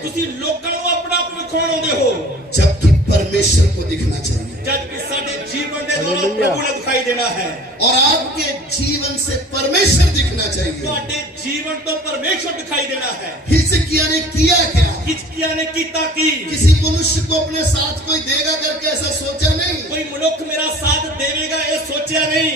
ਤੁਸੀਂ ਲੋਕਾਂ ਨੂੰ ਆਪਣਾ ਆਪ ਵਿਖਾਉਣ ਆਉਂਦੇ ਹੋ, जबकि परमेश्वर को दिखना चाहिए। ਜਦ ਕਿ ਸਾਡੇ ਜੀਵਨ ਦੇ ਦੁਆਰਾ ਪ੍ਰਭੂ ਨੂੰ ਦਿਖਾਈ ਦੇਣਾ ਹੈ। और आपके जीवन से परमेश्वर दिखना चाहिए। ਤੁਹਾਡੇ ਜੀਵਨ ਤੋਂ ਪਰਮੇਸ਼ਰ ਦਿਖਾਈ ਦੇਣਾ ਹੈ। हिजकिय्याह ने किया क्या? ਹਿਜਕੀਆ ਨੇ ਕੀਤਾ ਕੀ? किसी मनुष्य को अपने साथ कोई देगा करके ऐसा सोचा नहीं, ਕੋਈ ਮਨੁੱਖ ਮੇਰਾ ਸਾਥ ਦੇਵੇਗਾ ਇਹ ਸੋਚਿਆ ਨਹੀਂ,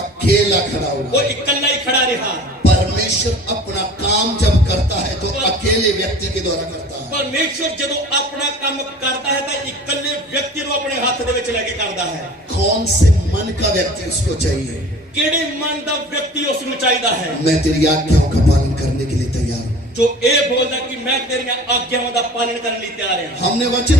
अकेला खड़ा ਉਹ हुआ। ਇਕੱਲਾ ਹੀ ਖੜਾ ਰਿਹਾ। परमेश्वर अपना काम जब करता है तो अकेले व्यक्ति के द्वारा करता है। ਪਰਮੇਸ਼ਰ ਜਦੋਂ ਆਪਣਾ ਕੰਮ ਕਰਦਾ ਹੈ ਤਾਂ ਇਕੱਲੇ ਵਿਅਕਤੀ ਨੂੰ ਆਪਣੇ ਹੱਥ ਦੇ ਵਿੱਚ ਲੈ ਕੇ ਕਰਦਾ ਹੈ। कौन से मन का व्यक्ति उसको चाहिए? ਕਿਹੜੇ ਮਨ ਦਾ ਵਿਅਕਤੀ ਉਸ ਨੂੰ ਚਾਹੀਦਾ ਹੈ? मैं तेरी आज्ञाओं का पालन करने के लिए तैयार हूँ। ਜੋ ਇਹ ਬੋਲਦਾ ਕਿ ਮੈਂ ਤੇਰੀਆਂ ਆਗਿਆਵਾਂ ਦਾ ਪਾਲਣ ਕਰਨ ਲਈ ਤਿਆਰ ਹਾਂ। हमने वचन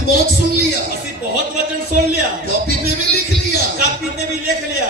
बहुत सुन लिया, ਅਸੀਂ ਬਹੁਤ ਵਚਨ ਸੁਣ ਲਿਆ, कॉपी पे भी लिख लिया, ਕਾਪੀ ਤੇ ਵੀ ਲਿਖ ਲਿਆ,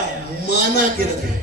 माना के रहे।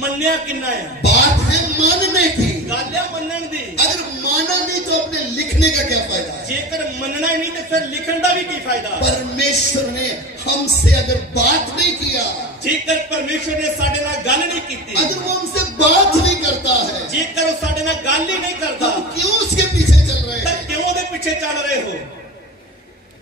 ਮੰਨਿਆ ਕਿੰਨਾ ਹੈ? बात है मानने की। ਗੱਲ ਆ ਮੰਨਣ ਦੀ। अगर माना नहीं तो अपने लिखने का क्या फायदा है? ਜੇਕਰ ਮੰਨਣਾ ਹੀ ਨਹੀਂ ਤੇ ਫਿਰ ਲਿਖਣ ਦਾ ਵੀ ਕੀ ਫਾਇਦਾ? परमेश्वर ने हमसे अगर बात नहीं किया, ਜੇਕਰ ਪਰਮੇਸ਼ਰ ਨੇ ਸਾਡੇ ਨਾਲ ਗੱਲ ਨਹੀਂ ਕੀਤੀ, अगर वो हमसे बात नहीं करता है, ਜੇਕਰ ਉਹ ਸਾਡੇ ਨਾਲ ਗੱਲ ਹੀ ਨਹੀਂ ਕਰਦਾ, हम क्यों उसके पीछे चल रहे ਤਾਂ हैं? ਕਿਉਂ ਉਹਦੇ ਪਿੱਛੇ ਚੱਲ ਰਹੇ ਹੋ?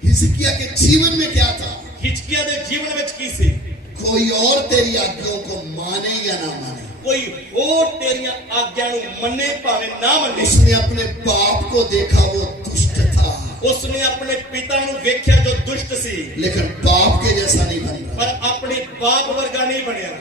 हिजकिय्याह के जीवन में क्या था? ਹਿਜਕੀਆ ਦੇ ਜੀਵਨ ਵਿੱਚ ਕੀ ਸੀ? कोई और तेरी आज्ञाओं को माने या ना माने, ਕੋਈ ਹੋਰ ਤੇਰੀਆਂ ਆਗਿਆ ਨੂੰ ਮੰਨੇ ਭਾਵੇਂ ਨਾ ਮੰਨੇ। उसने अपने बाप को देखा, वो दुष्ट था, ਉਸਨੇ ਆਪਣੇ ਪਿਤਾ ਨੂੰ ਵੇਖਿਆ ਜੋ ਦੁਸ਼ਟ ਸੀ, लेकिन बाप के जैसा नहीं बन रहा। ਪਰ ਆਪਣੇ ਬਾਪ ਵਰਗਾ ਨਹੀਂ ਬਣਿਆ।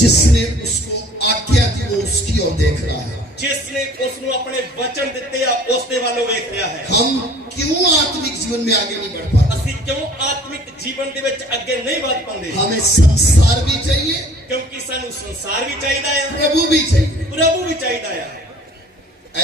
जिसने उसको आज्ञा दी वो उसकी ओर देख रहा है। ਜਿਸ ਨੇ ਉਸ ਨੂੰ ਆਪਣੇ ਵਚਨ ਦਿੱਤੇ ਆ ਉਸ ਦੇ ਵੱਲੋਂ ਵੇਖ ਰਿਹਾ ਹੈ। हम क्यों आत्मिक जीवन में आगे नहीं बढ़ पाते? ਅਸੀਂ ਕਿਉਂ ਆਤਮਿਕ ਜੀਵਨ ਦੇ ਵਿੱਚ ਅੱਗੇ ਨਹੀਂ ਵਧ ਪਾਉਂਦੇ? हमें संसार भी चाहिए, ਕਿਉਂਕਿ ਸਾਨੂੰ ਸੰਸਾਰ ਵੀ ਚਾਹੀਦਾ ਆ, प्रभु भी चाहिए। ਪ੍ਰਭੂ ਵੀ ਚਾਹੀਦਾ ਆ।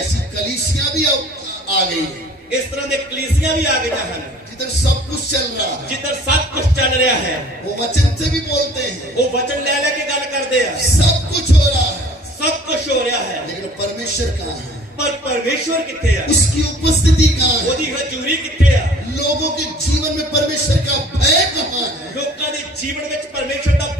ऐसी कलीसिया भी आ गई है, ਇਸ ਤਰ੍ਹਾਂ ਦੇ ਕਲੀਸਿयां ਵੀ ਆ ਗਈਆਂ ਹਨ जिधर सब कुछ चल रहा है। ਜਿੱਧਰ ਸਭ ਕੁਝ ਚੱਲ ਰਿਹਾ ਹੈ। वो वचन से भी बोलते हैं, ਉਹ ਵਚਨ ਲੈ ਲੈ ਕੇ ਗੱਲ ਕਰਦੇ ਆ, सब कुछ हो रहा है, ਸਭ ਕੁਝ ਹੋ ਰਿਹਾ ਹੈ, लेकिन परमेश्वर कहाँ है? ਪਰ ਪਰਮੇਸ਼ਵਰ ਕਿੱਥੇ ਆ? उसकी उपस्थिति कहाँ है? ਉਹਦੀ ਹਜ਼ੂਰੀ किथे ਆ? लोगों के जीवन में परमेश्वर का भय कहाँ है? ਲੋਕਾਂ ਦੇ ਜੀਵਨ ਵਿੱਚ ਪਰਮੇਸ਼ਵਰ ਦਾ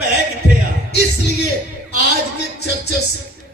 ਭੈ ਕਿੱਥੇ ਆ? इसलिए आज के चर्चेस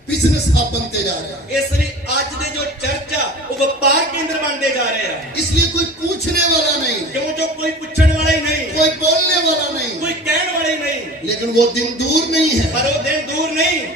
बिजनेस हब बनते जा रहे हैं। ਇਸ ਲਈ ਅੱਜ ਦੇ ਜੋ ਚਰਚ ਆ ਉਹ ਵਪਾਰ ਕੇਂਦਰ ਬਣਦੇ ਜਾ ਰਹੇ ਆ। इसलिए कोई पूछने वाला नहीं, ਕਿਉਂ ਜੋ ਕੋਈ ਪੁੱਛਣ ਵਾਲਾ ਹੀ ਨਹੀਂ, कोई बोलने वाला नहीं, ਕੋਈ ਕਹਿਣ ਵਾਲਾ ਹੀ ਨਹੀਂ, लेकिन वो दिन दूर नहीं है ਪਰ ਉਹ ਦਿਨ ਦੂਰ ਨਹੀਂ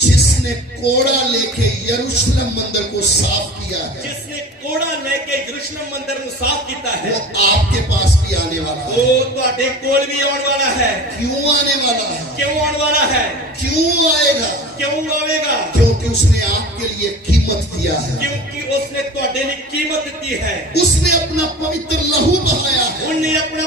जिसने कोड़ा लेके यरूशलेम मंदिर को साफ किया है। जिसने कोड़ा लेके यरूशलेम मंदिर ਨੂੰ ਸਾਫ਼ ਕੀਤਾ वो है आपके पास भी आने वाला है। ਉਹ ਤੁਹਾਡੇ ਕੋਲ ਵੀ ਆਉਣ ਵਾਲਾ ਹੈ क्यों आने वाला है? क्यों आने वाला है क्यों आएगा? क्यों आवेगा क्योंकि उसने आपके लिए कीमत दिया है। क्योंकि उसने ਤੁਹਾਡੇ ਲਈ ਕੀਮਤ ਦਿੱਤੀ है उसने अपना पवित्र लहू बहाया है। ਉਹਨੇ ਆਪਣਾ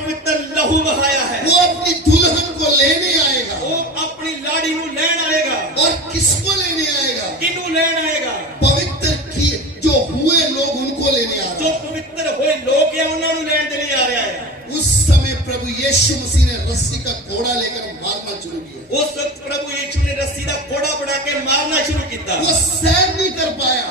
ਪਵਿੱਤਰ ਲਹੂ ਵਹਾਇਆ है वो अपनी दुल्हन को लेने आएगा। ਉਹ ਆਪਣੀ ਲਾੜੀ ਨੂੰ ਲੈਣ ਆਏਗਾ और किसको लेने आएगा? ਕਿਹਨੂੰ ਲੈਣ ਆਏਗਾ पवित्र की जो हुए लोग उनको लेने आ ਜੋ रहा है। ਪਵਿੱਤਰ ਹੋਏ ਲੋਕ ਹੈ ਉਹਨਾਂ ਨੂੰ ਲੈਣ ਦੇ ਲਈ ਆ ਰਿਹਾ ਹੈ उस समय प्रभु यीशु मसीह ने रस्सी का घोड़ा लेकर मारना शुरू किया। ਉਸ ਵਕਤ ਪ੍ਰਭੂ ਯੀਸ਼ੂ ਨੇ ਰੱਸੀ ਦਾ ਕੋੜਾ ਬਣਾ ਕੇ ਮਾਰਨਾ ਸ਼ੁਰੂ ਕੀਤਾ वो सहन नहीं कर पाया।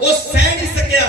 ਉਹ ਸਹਿ ਨਹੀਂ ਸਕਿਆ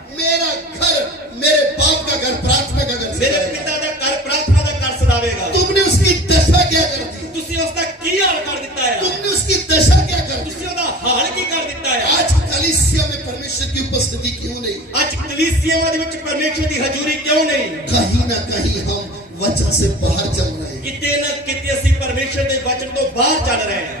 मेरा घर, मेरे बाप का घर प्रार्थना का घर ਮੇਰੇ सदाएगा। ਪਿਤਾ ਦਾ ਘਰ ਪ੍ਰਾਰਥਨਾ ਦਾ ਘਰ ਸਦਾਵੇਗਾ तुमने उसकी दशा क्या कर दी? ਤੁਸੀਂ ਉਸ ਦਾ ਕੀ ਹਾਲ ਕਰ ਦਿੱਤਾ ਹੈ तुमने उसकी दशा क्या कर दी? ਤੁਸੀਂ ਉਹਦਾ ਹਾਲ ਕੀ ਕਰ ਦਿੱਤਾ ਹੈ आज कलीसिया में परमेश्वर की उपस्थिति क्यों नहीं? ਅੱਜ ਕਲੀਸਿयाਵਾਂ ਦੇ ਵਿੱਚ ਪਰਮੇਸ਼ਵਰ ਦੀ ਹਜ਼ੂਰੀ ਕਿਉਂ ਨਹੀਂ कहीं ना कहीं हम वचन से बाहर चल रहे हैं। ਕਿਤੇ ਨਾ ਕਿਤੇ ਅਸੀਂ ਪਰਮੇਸ਼ਵਰ ਦੇ ਵਚਨ ਤੋਂ ਬਾਹਰ ਚੱਲ ਰਹੇ ਹਾਂ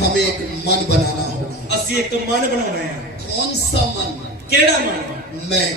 हमें एक मन बनाना होगा। ਅਸੀਂ ਇੱਕ ਮਨ ਬਣਾਉਣਾ ਹੈ कौन सा मन? ਕਿਹੜਾ ਮਨ मैं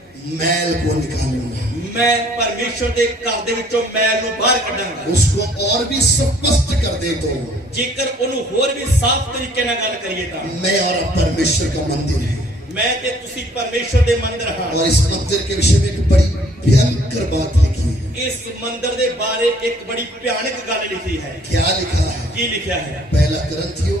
मैल को निकालूंगा, ਮੈਂ ਪਰਮੇਸ਼ਵਰ ਦੇ ਘਰ ਦੇ ਵਿੱਚੋਂ ਮੈਲ ਨੂੰ ਬਾਹਰ ਕੱਢਾਂਗਾ उसको और भी स्पष्ट कर दे तो ਜੇਕਰ ਉਹਨੂੰ ਹੋਰ ਵੀ ਸਾਫ਼ ਤਰੀਕੇ ਨਾਲ ਗੱਲ ਕਰੀਏ ਤਾਂ मैं और अब परमेश्वर का मंदिर है। ਮੈਂ ਤੇ ਤੁਸੀਂ ਪਰਮੇਸ਼ਵਰ ਦੇ ਮੰਦਿਰ ਹਾਂ और इस मंदिर के विषय में एक बड़ी भयंकर बात लिखी है। ਇਸ ਮੰਦਿਰ ਦੇ ਬਾਰੇ ਇੱਕ ਬੜੀ ਭਿਆਨਕ ਗੱਲ ਲਿਖੀ ਹੈ क्या लिखा है? ਕੀ ਲਿਖਿਆ ਹੈ पहला ग्रंथियों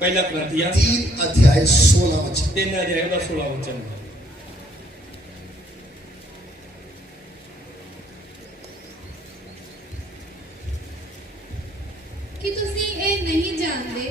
ਪਹਿਲਾ ਕਰੰਥੀਆਂ 3 अध्याय 16 वचन। 3 ਅਧਿਆਇ ਦਾ 16 ਵਚਨ ਕਿ ਤੁਸੀਂ ਇਹ ਨਹੀਂ ਜਾਣਦੇ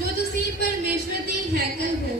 ਜੋ ਤੁਸੀਂ ਪਰਮੇਸ਼ਵਰ ਦੀ ਹੈਕਲ ਹੋ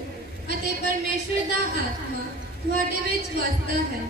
ਅਤੇ ਪਰਮੇਸ਼ਵਰ ਦਾ ਆਤਮਾ ਤੁਹਾਡੇ ਵਿੱਚ ਵਸਦਾ ਹੈ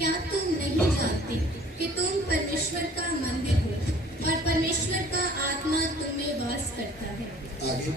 क्या तुम नहीं जानते कि तुम परमेश्वर का मंदिर हो और परमेश्वर का आत्मा तुम में वास करता है? आगे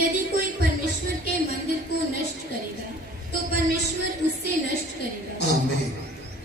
यदि कोई परमेश्वर के मंदिर को नष्ट करेगा तो परमेश्वर उससे नष्ट करेगा। आमीन।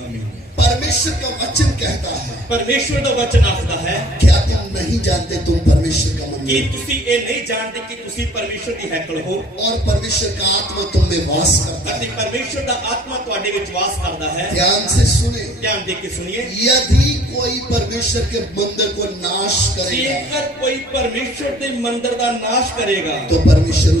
ਆਮੀਨ परमेश्वर का वचन कहता है, ਪਰਮੇਸ਼ਵਰ ਦਾ ਵਚਨ ਆਖਦਾ ਹੈ क्या तुम नहीं जानते तुम परमेश्वर का ਕਿ मंदिर हो ਤੁਸੀਂ ਇਹ ਨਹੀਂ ਜਾਣਦੇ ਕਿ ਤੁਸੀਂ ਪਰਮੇਸ਼ਵਰ ਦੀ ਹੈਕਲ ਹੋ और परमेश्वर का आत्मा तुम में वास करता ਅਤੇ है। ਪਰਮੇਸ਼ਵਰ ਦਾ ਆਤਮਾ ਤੁਹਾਡੇ ਵਿੱਚ ਵਾਸ ਕਰਦਾ ਹੈ ध्यान से सुने, ਧਿਆਨ ਦੇ ਕੇ ਸੁਣੀਏ यदि कोई परमेश्वर के मंदिर को नाश करेगा ਜੇਕਰ ਕੋਈ ਪਰਮੇਸ਼ਵਰ ਦੇ ਮੰਦਿਰ ਦਾ ਨਾਸ਼ ਕਰੇਗਾ तो परमेश्वर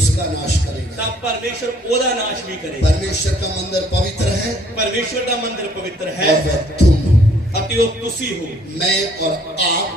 उसका नाश करेगा। ਤਾਂ ਪਰਮੇਸ਼ਵਰ ਉਹਦਾ ਨਾਸ਼ ਵੀ ਕਰੇਗਾ परमेश्वर का मंदिर पवित्र है ਪਰਮੇਸ਼ਵਰ ਦਾ ਮੰਦਿਰ ਪਵਿੱਤਰ और ਹੈ वह तुम हो। ਅਤੇ ਉਹ ਤੁਸੀਂ ਹੋ मैं और आप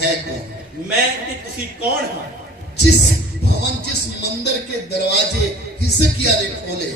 है कौन? ਮੈਂ ਤੇ ਤੁਸੀਂ ਕੌਣ ਹਾਂ जिस भवन, जिस मंदिर के दरवाजे हिजकिय्याह ने खोले,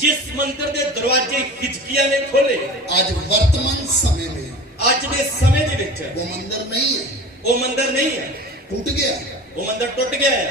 ਜਿਸ ਮੰਦਿਰ ਦੇ ਦਰਵਾਜ਼ੇ ਹਿਜਕੀਆ ਨੇ ਖੋਲੇ आज वर्तमान समय में ਅੱਜ ਦੇ ਸਮੇਂ ਦੇ ਵਿੱਚ वो मंदिर नहीं है, ਉਹ ਮੰਦਿਰ ਨਹੀਂ ਹੈ टूट गया। ਉਹ ਮੰਦਿਰ ਟੁੱਟ ਗਿਆ ਹੈ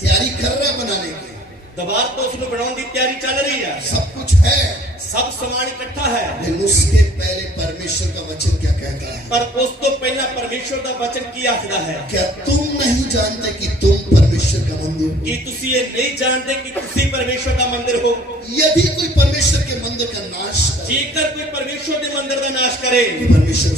तैयारी कर रहा है बनाने की, ਦੁਬਾਰਾ ਤੋਂ ਉਸ ਨੂੰ ਬਣਾਉਣ ਦੀ ਤਿਆਰੀ ਚੱਲ ਰਹੀ ਹੈ सब कुछ है, ਸਭ ਸਮਾਨ ਇਕੱਠਾ ਹੈ लेकिन उसके पहले परमेश्वर का वचन क्या कहता है? ਪਰ ਉਸ ਤੋਂ ਪਹਿਲਾਂ ਪਰਮੇਸ਼ਵਰ ਦਾ ਵਚਨ ਕੀ ਆਖਦਾ ਹੈ क्या तुम नहीं जानते कि तुम परमेश्वर का मंदिर हो? ਕੀ ਤੁਸੀਂ ਇਹ ਨਹੀਂ ਜਾਣਦੇ ਕਿ ਤੁਸੀਂ ਪਰਮੇਸ਼ਵਰ ਦਾ ਮੰਦਿਰ ਹੋ यदि कोई परमेश्वर के मंदिर का नाश करे ਜੇਕਰ ਕੋਈ ਪਰਮੇਸ਼ਵਰ ਦੇ ਮੰਦਿਰ ਦਾ ਨਾਸ਼ ਕਰੇ तो परमेश्वर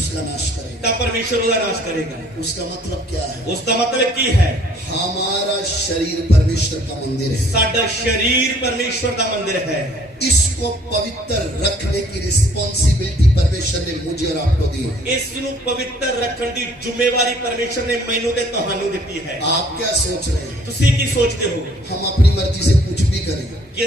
उसका नाश करेगा। ਤਾਂ ਪਰਮੇਸ਼ਵਰ ਉਹਦਾ ਨਾਸ਼ ਕਰੇਗਾ उसका मतलब क्या है? ਉਸ ਦਾ ਮਤਲਬ ਕੀ ਹੈ हमारा शरीर परमेश्वर का मंदिर है। ਸਾਡਾ ਸਰੀਰ ਪਰਮੇਸ਼ਵਰ ਦਾ ਮੰਦਿਰ ਹੈ इसको पवित्र रखने की रिस्पॉन्सिबिलिटी परमेश्वर ने मुझे और आपको दी है। ਇਸ ਨੂੰ ਪਵਿੱਤਰ ਰੱਖਣ ਦੀ ਜ਼ਿੰਮੇਵਾਰੀ ਪਰਮੇਸ਼ਵਰ ਨੇ ਮੈਨੂੰ ਤੇ ਤੁਹਾਨੂੰ ਦਿੱਤੀ ਹੈ आप क्या सोच रहे हैं? ਤੁਸੀਂ ਕੀ ਸੋਚਦੇ ਹੋ हम अपनी मर्जी से कुछ भी करें, ਕਿ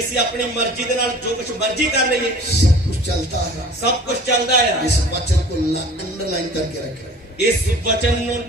ਅਸੀਂ ਆਪਣੀ ਮਰਜ਼ੀ ਦੇ ਨਾਲ ਜੋ ਕੁਝ ਮਰਜ਼ੀ ਕਰ ਲਈਏ सब कुछ चलता है। ਸਭ ਕੁਝ ਚੱਲਦਾ ਆ इस वचन को अंडरलाइन करके रखें। ਇਸ ਵਚਨ ਨੂੰ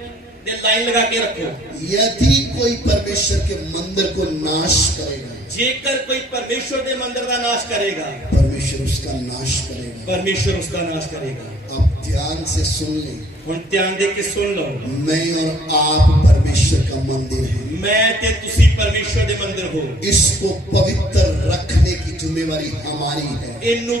ਦੇ ਲਾਈਨ ਲਗਾ ਕੇ ਰੱਖੋ यदि कोई परमेश्वर के मंदिर को नाश करेगा, ਜੇਕਰ ਕੋਈ ਪਰਮੇਸ਼ਵਰ ਦੇ ਮੰਦਿਰ ਦਾ ਨਾਸ਼ ਕਰੇਗਾ परमेश्वर उसका नाश करेगा। ਪਰਮੇਸ਼ਵਰ ਉਸ ਦਾ ਨਾਸ਼ ਕਰੇਗਾ आप ध्यान से सुन लें, ਹੁਣ ਧਿਆਨ ਦੇ ਕੇ ਸੁਣ ਲਓ मैं और आप परमेश्वर का मंदिर है। ਮੈਂ ਤੇ ਤੁਸੀਂ ਪਰਮੇਸ਼ਵਰ ਦੇ ਮੰਦਿਰ ਹੋ इसको पवित्र रखने की जिम्मेवारी हमारी है। ਇਹਨੂੰ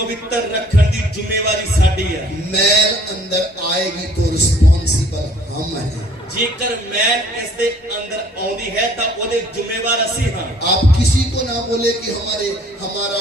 ਪਵਿੱਤਰ ਰੱਖਣ ਦੀ ਜ਼ਿੰਮੇਵਾਰੀ ਸਾਡੀ ਹੈ मैल अंदर आएगी तो रिस्पॉन्सिबल हम हैं। ਜੇਕਰ ਮੈਲ ਇਸ ਦੇ ਅੰਦਰ ਆਉਂਦੀ ਹੈ ਤਾਂ ਉਹਦੇ ਜ਼ਿੰਮੇਵਾਰ ਅਸੀਂ ਹਾਂ आप किसी को ना बोले कि हमारा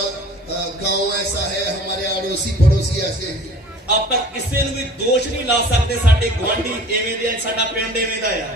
गांव ऐसा है, हमारे अड़ोसी पड़ोसी ऐसे हैं। ਆਪਾਂ ਕਿਸੇ ਨੂੰ ਵੀ ਦੋਸ਼ ਨਹੀਂ ਲਾ ਸਕਦੇ ਸਾਡੇ ਗੁਆਂਢੀ ਐਵੇਂ ਦੇ ਆ ਸਾਡਾ ਪਿੰਡ ਐਵੇਂ ਦਾ ਆ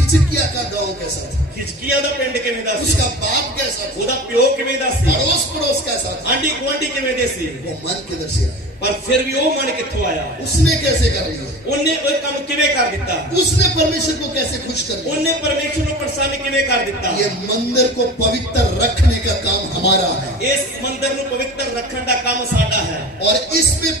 हिजकिया का गांव कैसा था, हिजकिया दा पिंड किवें दा सी, उसका बाप कैसा था, ਉਹਦਾ ਪਿਓ ਕਿਵੇਂ ਦਾ ਸੀ, अड़ोस पड़ोस कैसा था, ਆਂਢੀ ਗੁਆਂਢੀ ਕਿਵੇਂ ਦੇ ਸੀ। वो मन किधर से आया, ਪਰ ਫਿਰ ਵੀ ਉਹ ਮਨ ਕਿੱਥੋਂ ਆਇਆ, उसने कैसे कर लिया, ਉਹਨੇ ਉਹ ਕੰਮ ਕਿਵੇਂ ਕਰ ਦਿੱਤਾ, उसने परमेश्वर को कैसे खुश कर लिया। ਉਹਨੇ ਪਰਮੇਸ਼ਰ ਨੂੰ ਪ੍ਰਸੰਨ ਕਿਵੇਂ ਕਰ ਦਿੱਤਾ। ये मंदिर को पवित्र रखने का काम हमारा है, ਇਸ ਮੰਦਰ ਨੂੰ ਪਵਿੱਤਰ ਰੱਖਣ ਦਾ ਕੰਮ ਸਾਡਾ ਹੈ। और इसमें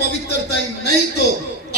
पवित्रता ही नहीं तो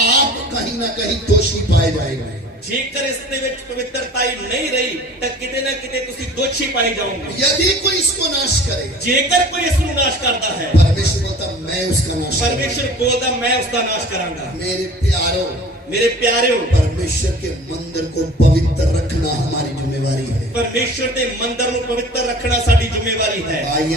आप कहीं ना कहीं दोषी पाए जाएंगे। ਜੇਕਰ ਇਸ ਦੇ ਵਿੱਚ ਪਵਿੱਤਰਤਾ ਹੀ ਨਹੀਂ ਰਹੀ ਤਾਂ ਕਿਤੇ ਨਾ ਕਿਤੇ ਤੁਸੀਂ ਦੋਸ਼ੀ ਪਾਏ ਜਾਓਗੇ। यदि कोई इसको नाश करे, ਜੇਕਰ ਕੋਈ ਇਸ ਨੂੰ ਨਾਸ਼ ਕਰਦਾ ਹੈ, परमेश्वर बोलता मैं उसका नाश करूंगा। ਪਰਮੇਸ਼ਰ ਬੋਲਦਾ ਮੈਂ ਉਸ ਦਾ ਨਾਸ਼ ਕਰਾਂਗਾ। मेरे प्यारों, ਮੇਰੇ ਪਿਆਰਿਓ, परमेश्वर के मंदिर को पवित्र रखना हमारी जिम्मेवारी है। ਪਰਮੇਸ਼ਰ ਦੇ ਮੰਦਰ ਨੂੰ ਪਵਿੱਤਰ ਰੱਖਣਾ ਸਾਡੀ ਜ਼ਿੰਮੇਵਾਰੀ ਹੈ। आइए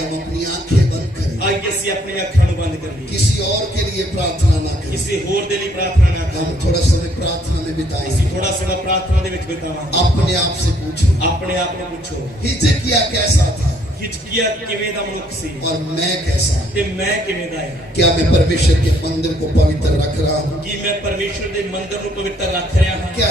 हम अपनी आंखें बंद करें, ਆइए ਅਸੀਂ ਆਪਣੀਆਂ ਅੱਖਾਂ ਨੂੰ ਬੰਦ ਕਰੀਏ, किसी और के लिए प्रार्थना ना करें। ਕਿਸੇ ਹੋਰ ਦੇ ਲਈ ਪ੍ਰਾਰਥਨਾ ਨਾ ਕਰੀਏ। हम थोड़ा समय प्रार्थना में बिताएं, ਅਸੀਂ ਥੋੜਾ ਸਮਾਂ ਪ੍ਰਾਰਥਨਾ ਦੇ ਵਿੱਚ ਬਿਤਾਵਾਂਗੇ। अपने आप से पूछो ਆਪਣੇ ਆਪ ਨੂੰ ਪੁੱਛੋ, हिजकिया कैसा था ਹਿਜਕੀਆ ਕਿਵੇਂ ਦਾ ਮਨੁੱਖ ਸੀ और मैं कैसा हूं। ਤੇ ਮੈਂ ਕਿਵੇਂ ਦਾ ਹਾਂ। क्या मैं परमेश्वर के मंदिर को पवित्र रख रहा हूँ? ਕੀ ਮੈਂ ਪਰਮੇਸ਼ਰ ਦੇ ਮੰਦਰ ਨੂੰ ਪਵਿੱਤਰ ਰੱਖ ਰਿਹਾ ਹਾਂ। क्या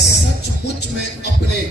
सचमुच में अपने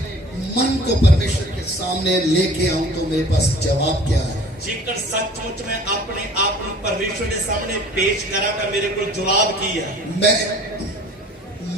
मन को परमेश्वर के सामने लेके आऊं तो मेरे पास जवाब क्या है? ਜੇਕਰ ਸੱਚਮੁੱਚ ਮੈਂ ਆਪਣੇ ਆਪ ਨੂੰ ਪਰਮੇਸ਼ਰ ਦੇ ਸਾਹਮਣੇ ਪੇਸ਼ ਕਰਾਂ ਤਾਂ ਮੇਰੇ ਕੋਲ ਜਵਾਬ ਕੀ ਹੈ। मैं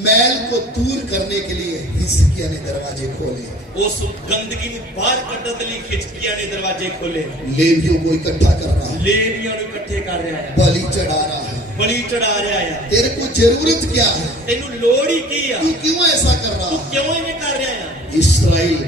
मैल को दूर करने के लिए हिजकिया ने दरवाजे खोले, ਉਸ ਗੰਦਗੀ ਨੂੰ ਬਾਹਰ ਕੱਢਣ ਦੇ ਲਈ ਹਿਜਕੀਆ ਨੇ ਦਰਵਾਜ਼ੇ ਖੋਲੇ, लेवियों को इकट्ठा कर रहा है, ਲੇਵੀਆਂ ਨੂੰ ਇਕੱਠੇ ਕਰ ਰਿਹਾ ਹੈ, बलि चढ़ा रहा है। ਬਲੀ ਚੜਾ ਰਿਹਾ ਹੈ। तेरे को जरूरत क्या है? ਤੈਨੂੰ ਲੋੜ ਹੀ ਕੀ ਆ, तू क्यों ऐसा कर रहा ਤੂੰ है? ਕਿਉਂ ਇਵੇਂ ਕਰ ਰਿਹਾ ਆ। इसराइल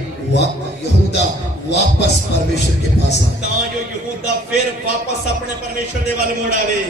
यहूदा वापस परमेश्वर के पास आए, ਤਾਂ ਜੋ ਯਹੂਦਾ ਫਿਰ ਵਾਪਸ ਆਪਣੇ ਪਰਮੇਸ਼ਰ ਦੇ ਵੱਲ ਮੁੜ ਆਵੇ।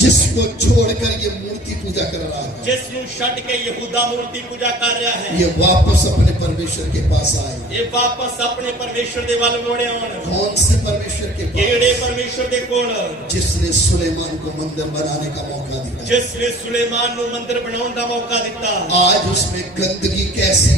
जिसको छोड़कर ये मूर्ति पूजा कर रहा है, ਜਿਸ ਨੂੰ ਛੱਡ ਕੇ ਯਹੂਦਾ ਮੂਰਤੀ ਪੂਜਾ ਕਰ ਰਿਹਾ ਹੈ, ये वापस अपने परमेश्वर के पास आए। ਇਹ ਵਾਪਸ ਆਪਣੇ ਪਰਮੇਸ਼ਰ ਦੇ ਵੱਲ ਮੁੜ ਆਉਣ। कौन से परमेश्वर के ਕਿਹੜੇ पास? ਪਰਮੇਸ਼ਰ ਦੇ ਕੋਲ, जिसने सुलेमान को मंदिर बनाने का मौका दिया। ਜਿਸ ਨੇ ਸੁਲੇਮਾਨ ਨੂੰ ਮੰਦਰ ਬਣਾਉਣ ਦਾ ਮੌਕਾ ਦਿੱਤਾ। आज उसमें गंदगी कैसी?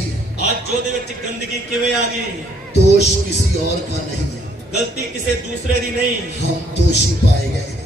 ਅੱਜ ਉਹਦੇ ਵਿੱਚ ਗੰਦਗੀ ਕਿਵੇਂ ਆ ਗਈ। दोष किसी और का नहीं है, ਗਲਤੀ ਕਿਸੇ ਦੂਸਰੇ ਦੀ ਨਹੀਂ, हम दोषी पाए गए हैं।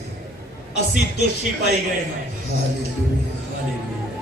ਅਸੀਂ ਦੋਸ਼ੀ ਪਾਏ ਗਏ ਹਾਂ। हालेलुया। ਹਾਲੇਲੂਇਆ।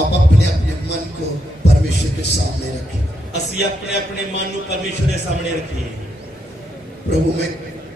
आप अपने अपने मन को परमेश्वर के सामने रखें। ਅਸੀਂ ਆਪਣੇ ਆਪਣੇ ਮਨ ਨੂੰ ਪਰਮੇਸ਼ਰ ਦੇ ਸਾਹਮਣੇ ਰੱਖੀਏ। प्रभु मैं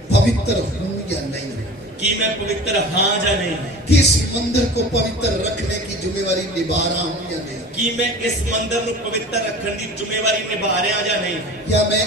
पवित्र हूँ या नहीं? ਕੀ ਮੈਂ ਪਵਿੱਤਰ ਹਾਂ ਜਾਂ ਨਹੀਂ। किस मंदिर को पवित्र रखने की जिम्मेवारी निभा रहा हूँ या नहीं? ਕੀ ਮੈਂ ਇਸ ਮੰਦਰ ਨੂੰ ਪਵਿੱਤਰ ਰੱਖਣ ਦੀ ਜ਼ਿੰਮੇਵਾਰੀ ਨਿਭਾ ਰਿਹਾ ਜਾਂ ਨਹੀਂ। या मैं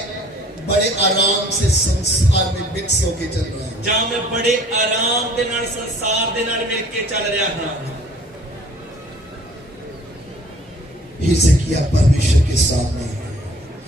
बड़े आराम से संसार में मिक्स होके चल रहा हूँ? ਜਾਂ ਮੈਂ ਬੜੇ ਆਰਾਮ ਦੇ ਨਾਲ ਸੰਸਾਰ ਦੇ ਨਾਲ ਮਿਲ ਕੇ ਚੱਲ ਰਿਹਾ ਹਾਂ। हिजकिया परमेश्वर के सामने है,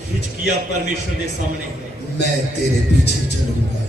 ਹਿਜਕੀਆ ਪਰਮੇਸ਼ਰ ਦੇ ਸਾਹਮਣੇ ਹੈ। मैं तेरे पीछे चलूंगा,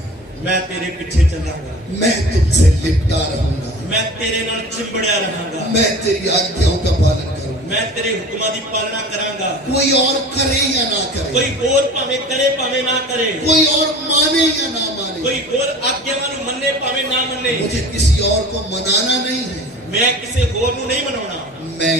ਮੈਂ ਤੇਰੇ ਪਿੱਛੇ ਚੱਲਾਂਗਾ, मैं तुमसे लिपटा रहूंगा, ਮੈਂ ਤੇਰੇ ਨਾਲ ਚਿੰਬੜਿਆ ਰਹਾਂਗਾ, मैं तेरी आज्ञाओं का पालन करूंगा। ਮੈਂ ਤੇਰੇ ਹੁਕਮਾਂ ਦੀ ਪਾਲਣਾ ਕਰਾਂਗਾ। कोई और करे या ना करे, ਕੋਈ ਹੋਰ ਭਾਵੇਂ ਕਰੇ ਭਾਵੇਂ ਨਾ ਕਰੇ, कोई और माने या ना माने, ਕੋਈ ਹੋਰ ਆਗਿਆਵਾਂ ਨੂੰ ਮੰਨੇ ਭਾਵੇਂ ਨਾ ਮੰਨੇ, मुझे किसी और को मनाना नहीं है। ਮੈਂ ਕਿਸੇ ਹੋਰ ਨੂੰ ਨਹੀਂ ਮਨਾਉਣਾ। मैं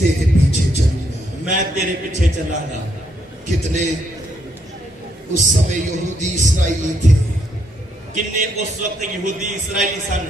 तेरे पीछे चलूंगा। ਮੈਂ ਤੇਰੇ ਪਿੱਛੇ ਚੱਲਾਂਗਾ। कितने उस समय यहूदी इस्राएली थे, ਕਿੰਨੇ ਉਸ ਵਕਤ ਯਹੂਦੀ ਇਸਰਾਇਲੀ ਸਨ।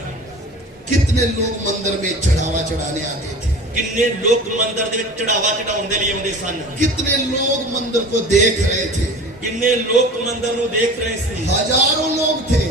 कितने लोग मंदिर में चढ़ावा चढ़ाने आते थे, ਕਿੰਨੇ ਲੋਕ ਮੰਦਰ ਦੇ ਵਿੱਚ ਚੜਾਵਾ ਚੜਾਉਣ ਦੇ ਲਈ ਆਉਂਦੇ ਸਨ। कितने लोग मंदिर को देख रहे थे। ਕਿੰਨੇ ਲੋਕ ਮੰਦਰ ਨੂੰ ਦੇਖ ਰਹੇ ਸੀ। हजारों लोग थे,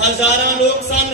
ਹਜ਼ਾਰਾਂ ਲੋਕ ਸਨ।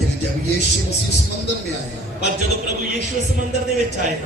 लेकिन जब यीशु मसीह उस मंदिर में आया, ਪਰ ਜਦੋਂ ਪ੍ਰਭੂ ਯੀਸ਼ੂ ਇਸ ਮੰਦਰ ਦੇ ਵਿੱਚ ਆਏ,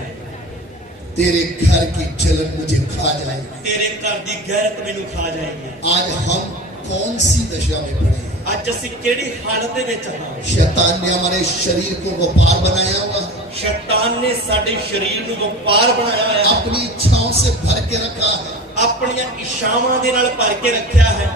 तेरे घर की जलन मुझे खा जाएगी। ਤੇਰੇ ਘਰ ਦੀ ਗੈਰਤ ਮੈਨੂੰ ਖਾ ਜਾਏਗੀ। आज हम कौन सी दशा में पड़े हैं? ਅੱਜ ਅਸੀਂ ਕਿਹੜੀ ਹਾਲਤ ਦੇ ਵਿੱਚ ਹਾਂ। शैतान ने हमारे शरीर को व्यापार बनाया हुआ है, ਸ਼ੈਤਾਨ ਨੇ ਸਾਡੇ ਸਰੀਰ ਨੂੰ ਵਪਾਰ ਬਣਾਇਆ ਹੋਇਆ ਹੈ। अपनी इच्छाओं से भर के रखा है। ਆਪਣੀਆਂ ਇਛਾਵਾਂ ਦੇ ਨਾਲ ਭਰ ਕੇ ਰੱਖਿਆ ਹੈ।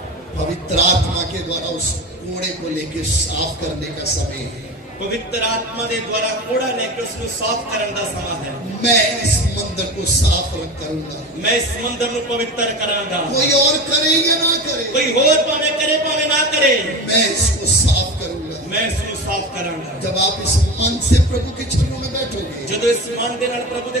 पवित्र आत्मा के द्वारा उस कूड़े को लेके साफ करने का समय है। ਪਵਿੱਤਰ ਆਤਮਾ ਦੇ ਦੁਆਰਾ ਕੋੜਾ ਲੈ ਕੇ ਉਸ ਨੂੰ ਸਾਫ਼ ਕਰਨ ਦਾ ਸਮਾਂ ਹੈ। मैं इस मंदिर को साफ करूंगा। ਮੈਂ ਇਸ ਮੰਦਰ ਨੂੰ ਪਵਿੱਤਰ ਕਰਾਂਗਾ। कोई और करे या ना करे, ਕੋਈ ਹੋਰ ਭਾਵੇਂ ਕਰੇ ਭਾਵੇਂ ਨਾ ਕਰੇ, मैं इसको साफ करूंगा। ਮੈਂ ਇਸ ਨੂੰ ਸਾਫ਼ ਕਰਾਂਗਾ। जब आप इस मन से प्रभु के चरणों में बैठोगे, ਜਦੋਂ ਇਸ ਮਨ ਦੇ ਨਾਲ ਪ੍ਰਭੂ ਦੇ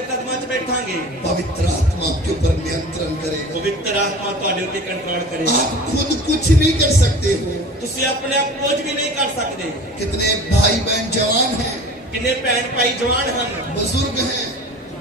ਕਦਮਾਂ 'ਚ ਬੈਠਾਂਗੇ, पवित्र आत्मा आपके ऊपर नियंत्रण करेगा। ਪਵਿੱਤਰ ਆਤਮਾ ਤੁਹਾਡੇ ਉੱਤੇ ਕੰਟਰੋਲ ਕਰੇਗਾ। आप खुद कुछ नहीं कर सकते हो। ਤੁਸੀਂ ਆਪਣੇ ਆਪ ਕੁਝ ਵੀ ਨਹੀਂ ਕਰ ਸਕਦੇ। कितने भाई बहन जवान हैं, ਕਿੰਨੇ ਭੈਣ ਭਾਈ ਜਵਾਨ ਹਨ, बुजुर्ग हैं,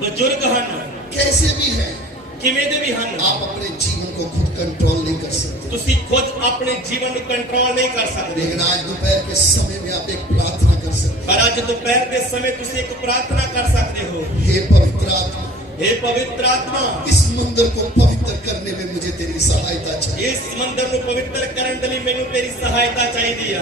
ਬਜ਼ੁਰਗ ਹਨ, कैसे भी हैं, ਕਿਵੇਂ ਦੇ ਵੀ ਹਨ, आप अपने जीवन को खुद कंट्रोल नहीं कर सकते। ਤੁਸੀਂ ਖੁਦ ਆਪਣੇ ਜੀਵਨ ਨੂੰ ਕੰਟਰੋਲ ਨਹੀਂ ਕਰ ਸਕਦੇ। लेकिन आज दोपहर के समय में आप एक प्रार्थना कर सकते ਪਰ ਅੱਜ ਦੁਪਹਿਰ ਦੇ ਸਮੇਂ ਤੁਸੀਂ ਇੱਕ ਪ੍ਰਾਰਥਨਾ ਕਰ ਸਕਦੇ ਹੋ। हैं। हे पवित्र आत्मा, हे पवित्र आत्मा, इस मंदिर को पवित्र करने में मुझे तेरी सहायता चाहिए। ਇਸ ਮੰਦਰ ਨੂੰ ਪਵਿੱਤਰ ਕਰਨ ਦੇ ਲਈ ਮੈਨੂੰ ਤੇਰੀ ਸਹਾਇਤਾ ਚਾਹੀਦੀ ਆ।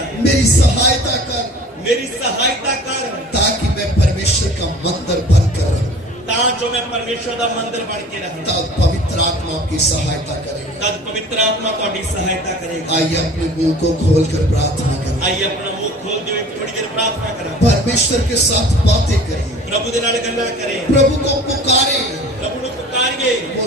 मेरी सहायता कर, ਮੇਰੀ ਸਹਾਇਤਾ ਕਰ ताकि मैं परमेश्वर का मंदिर बनकर रहूं। ਤਾਂ ਜੋ ਮੈਂ ਪਰਮੇਸ਼ਰ ਦਾ ਮੰਦਰ ਬਣ ਕੇ ਰਹਾਂ। तब पवित्र आत्मा आपकी सहायता करेगा। ਤਦ ਪਵਿੱਤਰ ਆਤਮਾ ਤੁਹਾਡੀ ਸਹਾਇਤਾ ਕਰੇਗਾ। आइए अपने मुंह को खोलकर प्रार्थना करें, ਆइए ਆਪਣਾ ਮੂੰਹ ਖੋਲ ਦਿਓ, ਇੱਕ ਥੋੜੀ ਦੇਰ ਪ੍ਰਾਰਥਨਾ ਕਰਾਂ। परमेश्वर के साथ बातें करें, ਪ੍ਰਭੂ ਦੇ ਨਾਲ ਗੱਲਾਂ ਕਰੇ, प्रभु को पुकारें, ਪ੍ਰਭੂ ਨੂੰ ਪੁਕਾਰੀਏ, वो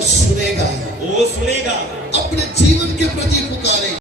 सुनेगा। ਉਹ ਸੁਣੇਗਾ। अपने जीवन